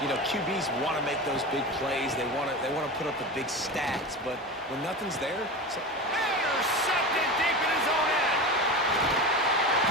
You know, QBs want to make those big plays. They want to put up the big stats, but when nothing's there, intercepted deep in his own end.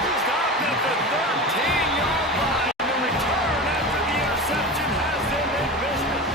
Stopped at the 13-yard line. The return after the interception has them in business.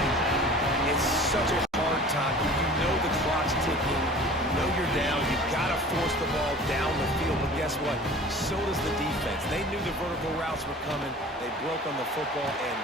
it's such a hard time. You know the clock's ticking. You know you're down. You've got to force the ball down the field, but guess what? So does the defense. They knew the vertical routes were coming. They broke on the football, and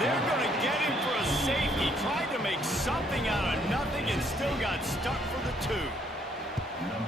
they're going to get him for a safety. Tried to make something out of nothing and still got stuck for the 2.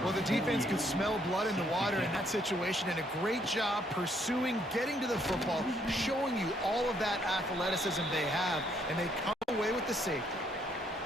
Well, the defense could smell blood in the water in that situation, and a great job pursuing, getting to the football, showing you all of that athleticism they have, and they come away with the safety.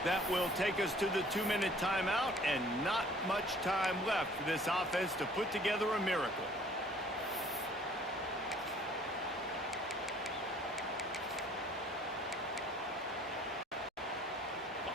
That will take us to the 2-minute timeout, and not much time left for this offense to put together a miracle.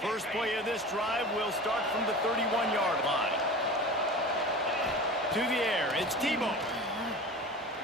First play of this drive will start from the 31-yard line. To the air, it's Tebow.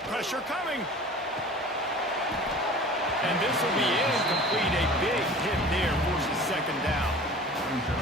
Pressure coming. And this will be incomplete. A big hit there forces second down.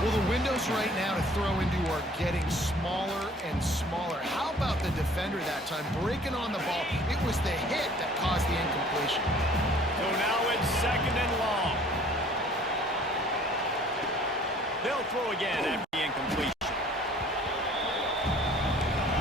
Well, the windows right now to throw into are getting smaller and smaller. How about the defender that time breaking on the ball? It was the hit that caused the incompletion. So now it's second and long. They'll throw again after the incompletion.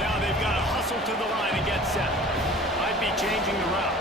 Now they've got to hustle to the line and get set. Might be changing the route.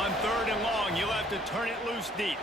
On third and long, you'll have to turn it loose deep.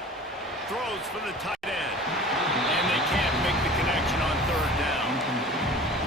Throws for the tight end. And they can't make the connection on third down.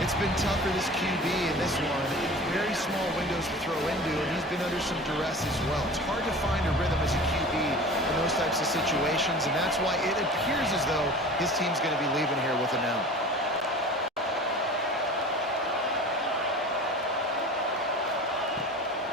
It's been tough for this QB in this one. Very small windows to throw into, and he's been under some duress as well. It's hard to find a rhythm as a QB in those types of situations, and that's why it appears as though his team's going to be leaving here with an out.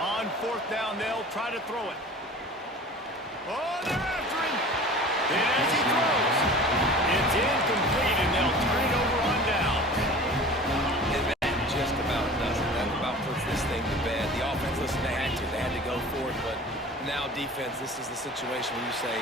On fourth down, they'll try to throw it. Oh, they're after him. And as he throws, it's incomplete, and they'll turn it over on down. and that just about does it. That about puts this thing to bed. The offense, listen, they had to go for it, but now defense, this is the situation where you say,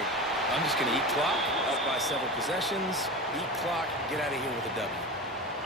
I'm just going to eat clock, up by several possessions, eat clock, get out of here with a W.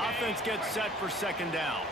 Offense gets set for second down.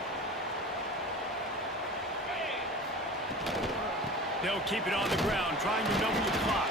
They'll keep it on the ground, trying to double the clock.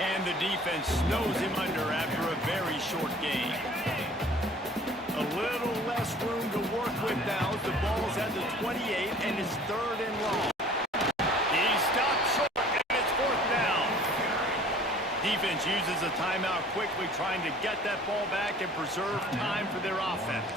And the defense snows him under after a very short game. A little less room to work with now as the ball's at the 28 and it's third and long. He stopped short and it's fourth down. Defense uses a timeout quickly, trying to get that ball back and preserve time for their offense.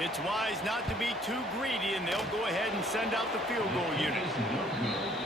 It's wise not to be too greedy, and they'll go ahead and send out the field goal unit.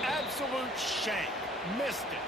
Absolute shank. Missed it.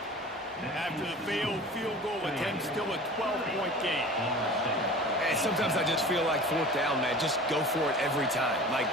After the failed field goal attempt, still a 12-point game. And sometimes I just feel like fourth down, man, just go for it every time. Like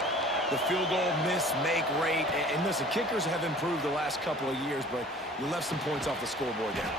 the field goal miss, make rate. And listen, kickers have improved the last couple of years, but you left some points off the scoreboard there.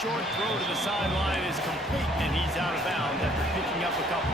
Short throw to the sideline is complete, and he's out of bounds after picking up a couple.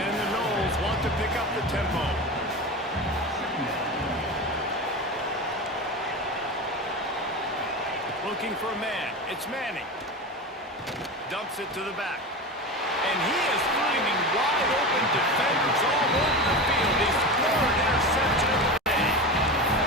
And the Knowles want to pick up the tempo. Looking for a man. It's Manning. Dumps it to the back. And he is finding wide open defenders all over the field. His third interception of the day.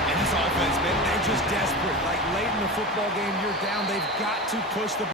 And this offense, man, they're just desperate. Like late in the football game, you're down. They've got to push the